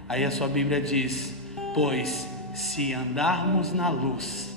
Aí a sua Bíblia diz: pois se andarmos na luz,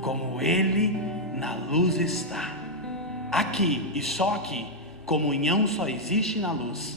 como Ele na luz está. Aqui e só aqui, comunhão só existe na luz.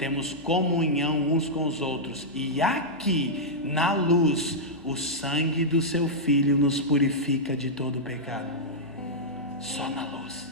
Temos comunhão uns com os outros. E aqui na luz, o sangue do seu Filho nos purifica de todo pecado. Só na luz.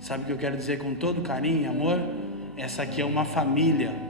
Sabe o que eu quero dizer com todo carinho e amor? Essa aqui é uma família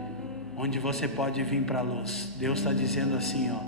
onde você pode vir para a luz. Deus está dizendo assim, ó: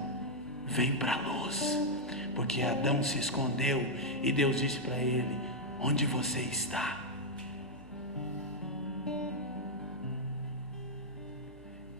vem para a luz. Porque Adão se escondeu e Deus disse para ele: onde você está?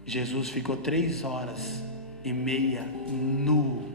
Jesus ficou 3h30 nu,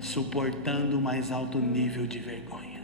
suportando o mais alto nível de vergonha.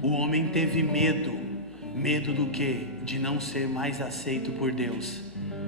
O homem teve medo. Medo do quê? De não ser mais aceito por Deus.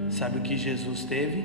Sabe o que Jesus teve?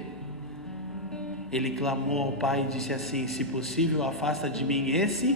Ele clamou ao Pai e disse assim: se possível, afasta de mim esse.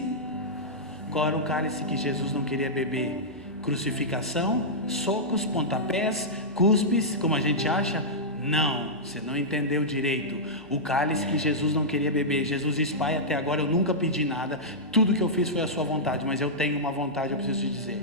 Qual era o cálice que Jesus não queria beber? Crucificação, socos, pontapés, cuspes, como a gente acha? Não, você não entendeu direito. O cálice que Jesus não queria beber. Jesus disse: Pai, até agora eu nunca pedi nada, tudo que eu fiz foi a sua vontade, mas eu tenho uma vontade, eu preciso te dizer: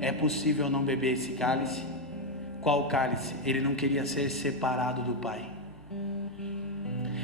é possível não beber esse cálice? Qual cálice? Ele não queria ser separado do Pai.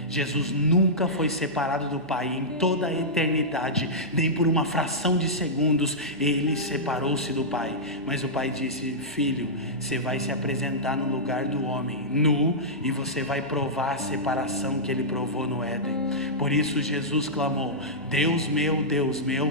Jesus nunca foi separado do Pai em toda a eternidade, nem por uma fração de segundos ele separou-se do Pai. Mas o Pai disse: filho, você vai se apresentar no lugar do homem nu, e você vai provar a separação que ele provou no Éden. Por isso Jesus clamou: Deus meu,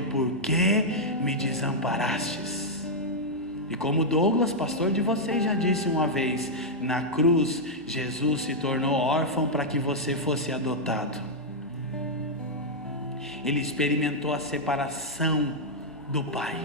por que me desamparastes? E como Douglas, pastor de vocês, já disse uma vez, na cruz Jesus se tornou órfão para que você fosse adotado. ele experimentou a separação do Pai,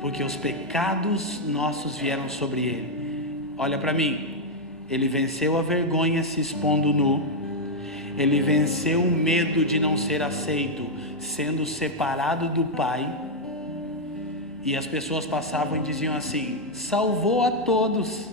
porque os pecados nossos vieram sobre ele. Olha para mim, ele venceu a vergonha se expondo nu, ele venceu o medo de não ser aceito, sendo separado do Pai. E as pessoas passavam e diziam assim: salvou a todos,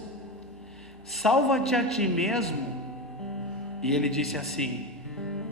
salva-te a ti mesmo. E ele disse assim: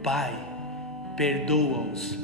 Pai, perdoa-os,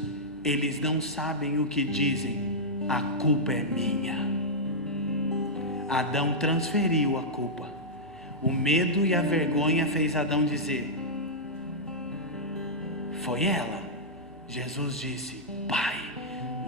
eles não sabem o que dizem, a culpa é minha. Adão transferiu a culpa. O medo e a vergonha fez Adão dizer: foi ela. Jesus disse: Pai,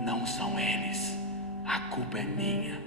não são eles, a culpa é minha.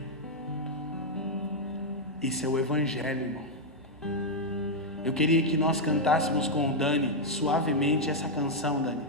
Isso é o Evangelho, irmão. Eu queria que nós cantássemos com o Dani, suavemente, essa canção, Dani.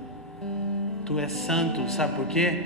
Tu és santo, sabe por quê?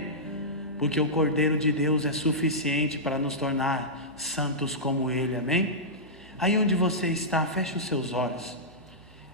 Porque o Cordeiro de Deus é suficiente para nos tornar santos como Ele, amém? Aí onde você está, feche os seus olhos.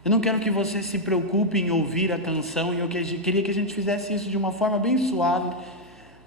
Eu não quero que você se preocupe em ouvir a canção, e eu queria que a gente fizesse isso de uma forma bem suave,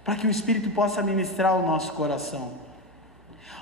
para que o Espírito possa ministrar o nosso coração.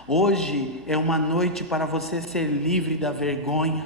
Hoje é uma noite para você ser livre da vergonha,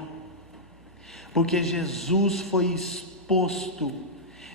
porque Jesus foi exposto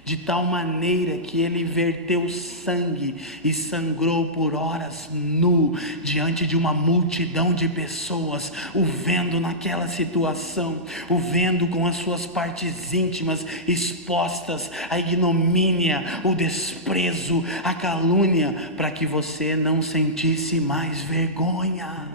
de tal maneira que ele verteu sangue e sangrou por horas nu, diante de uma multidão de pessoas, o vendo naquela situação, o vendo com as suas partes íntimas expostas, a ignomínia, o desprezo, a calúnia, para que você não sentisse mais vergonha.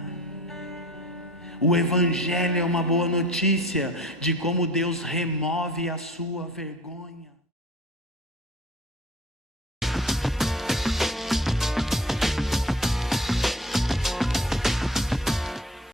O Evangelho é uma boa notícia de como Deus remove a sua vergonha.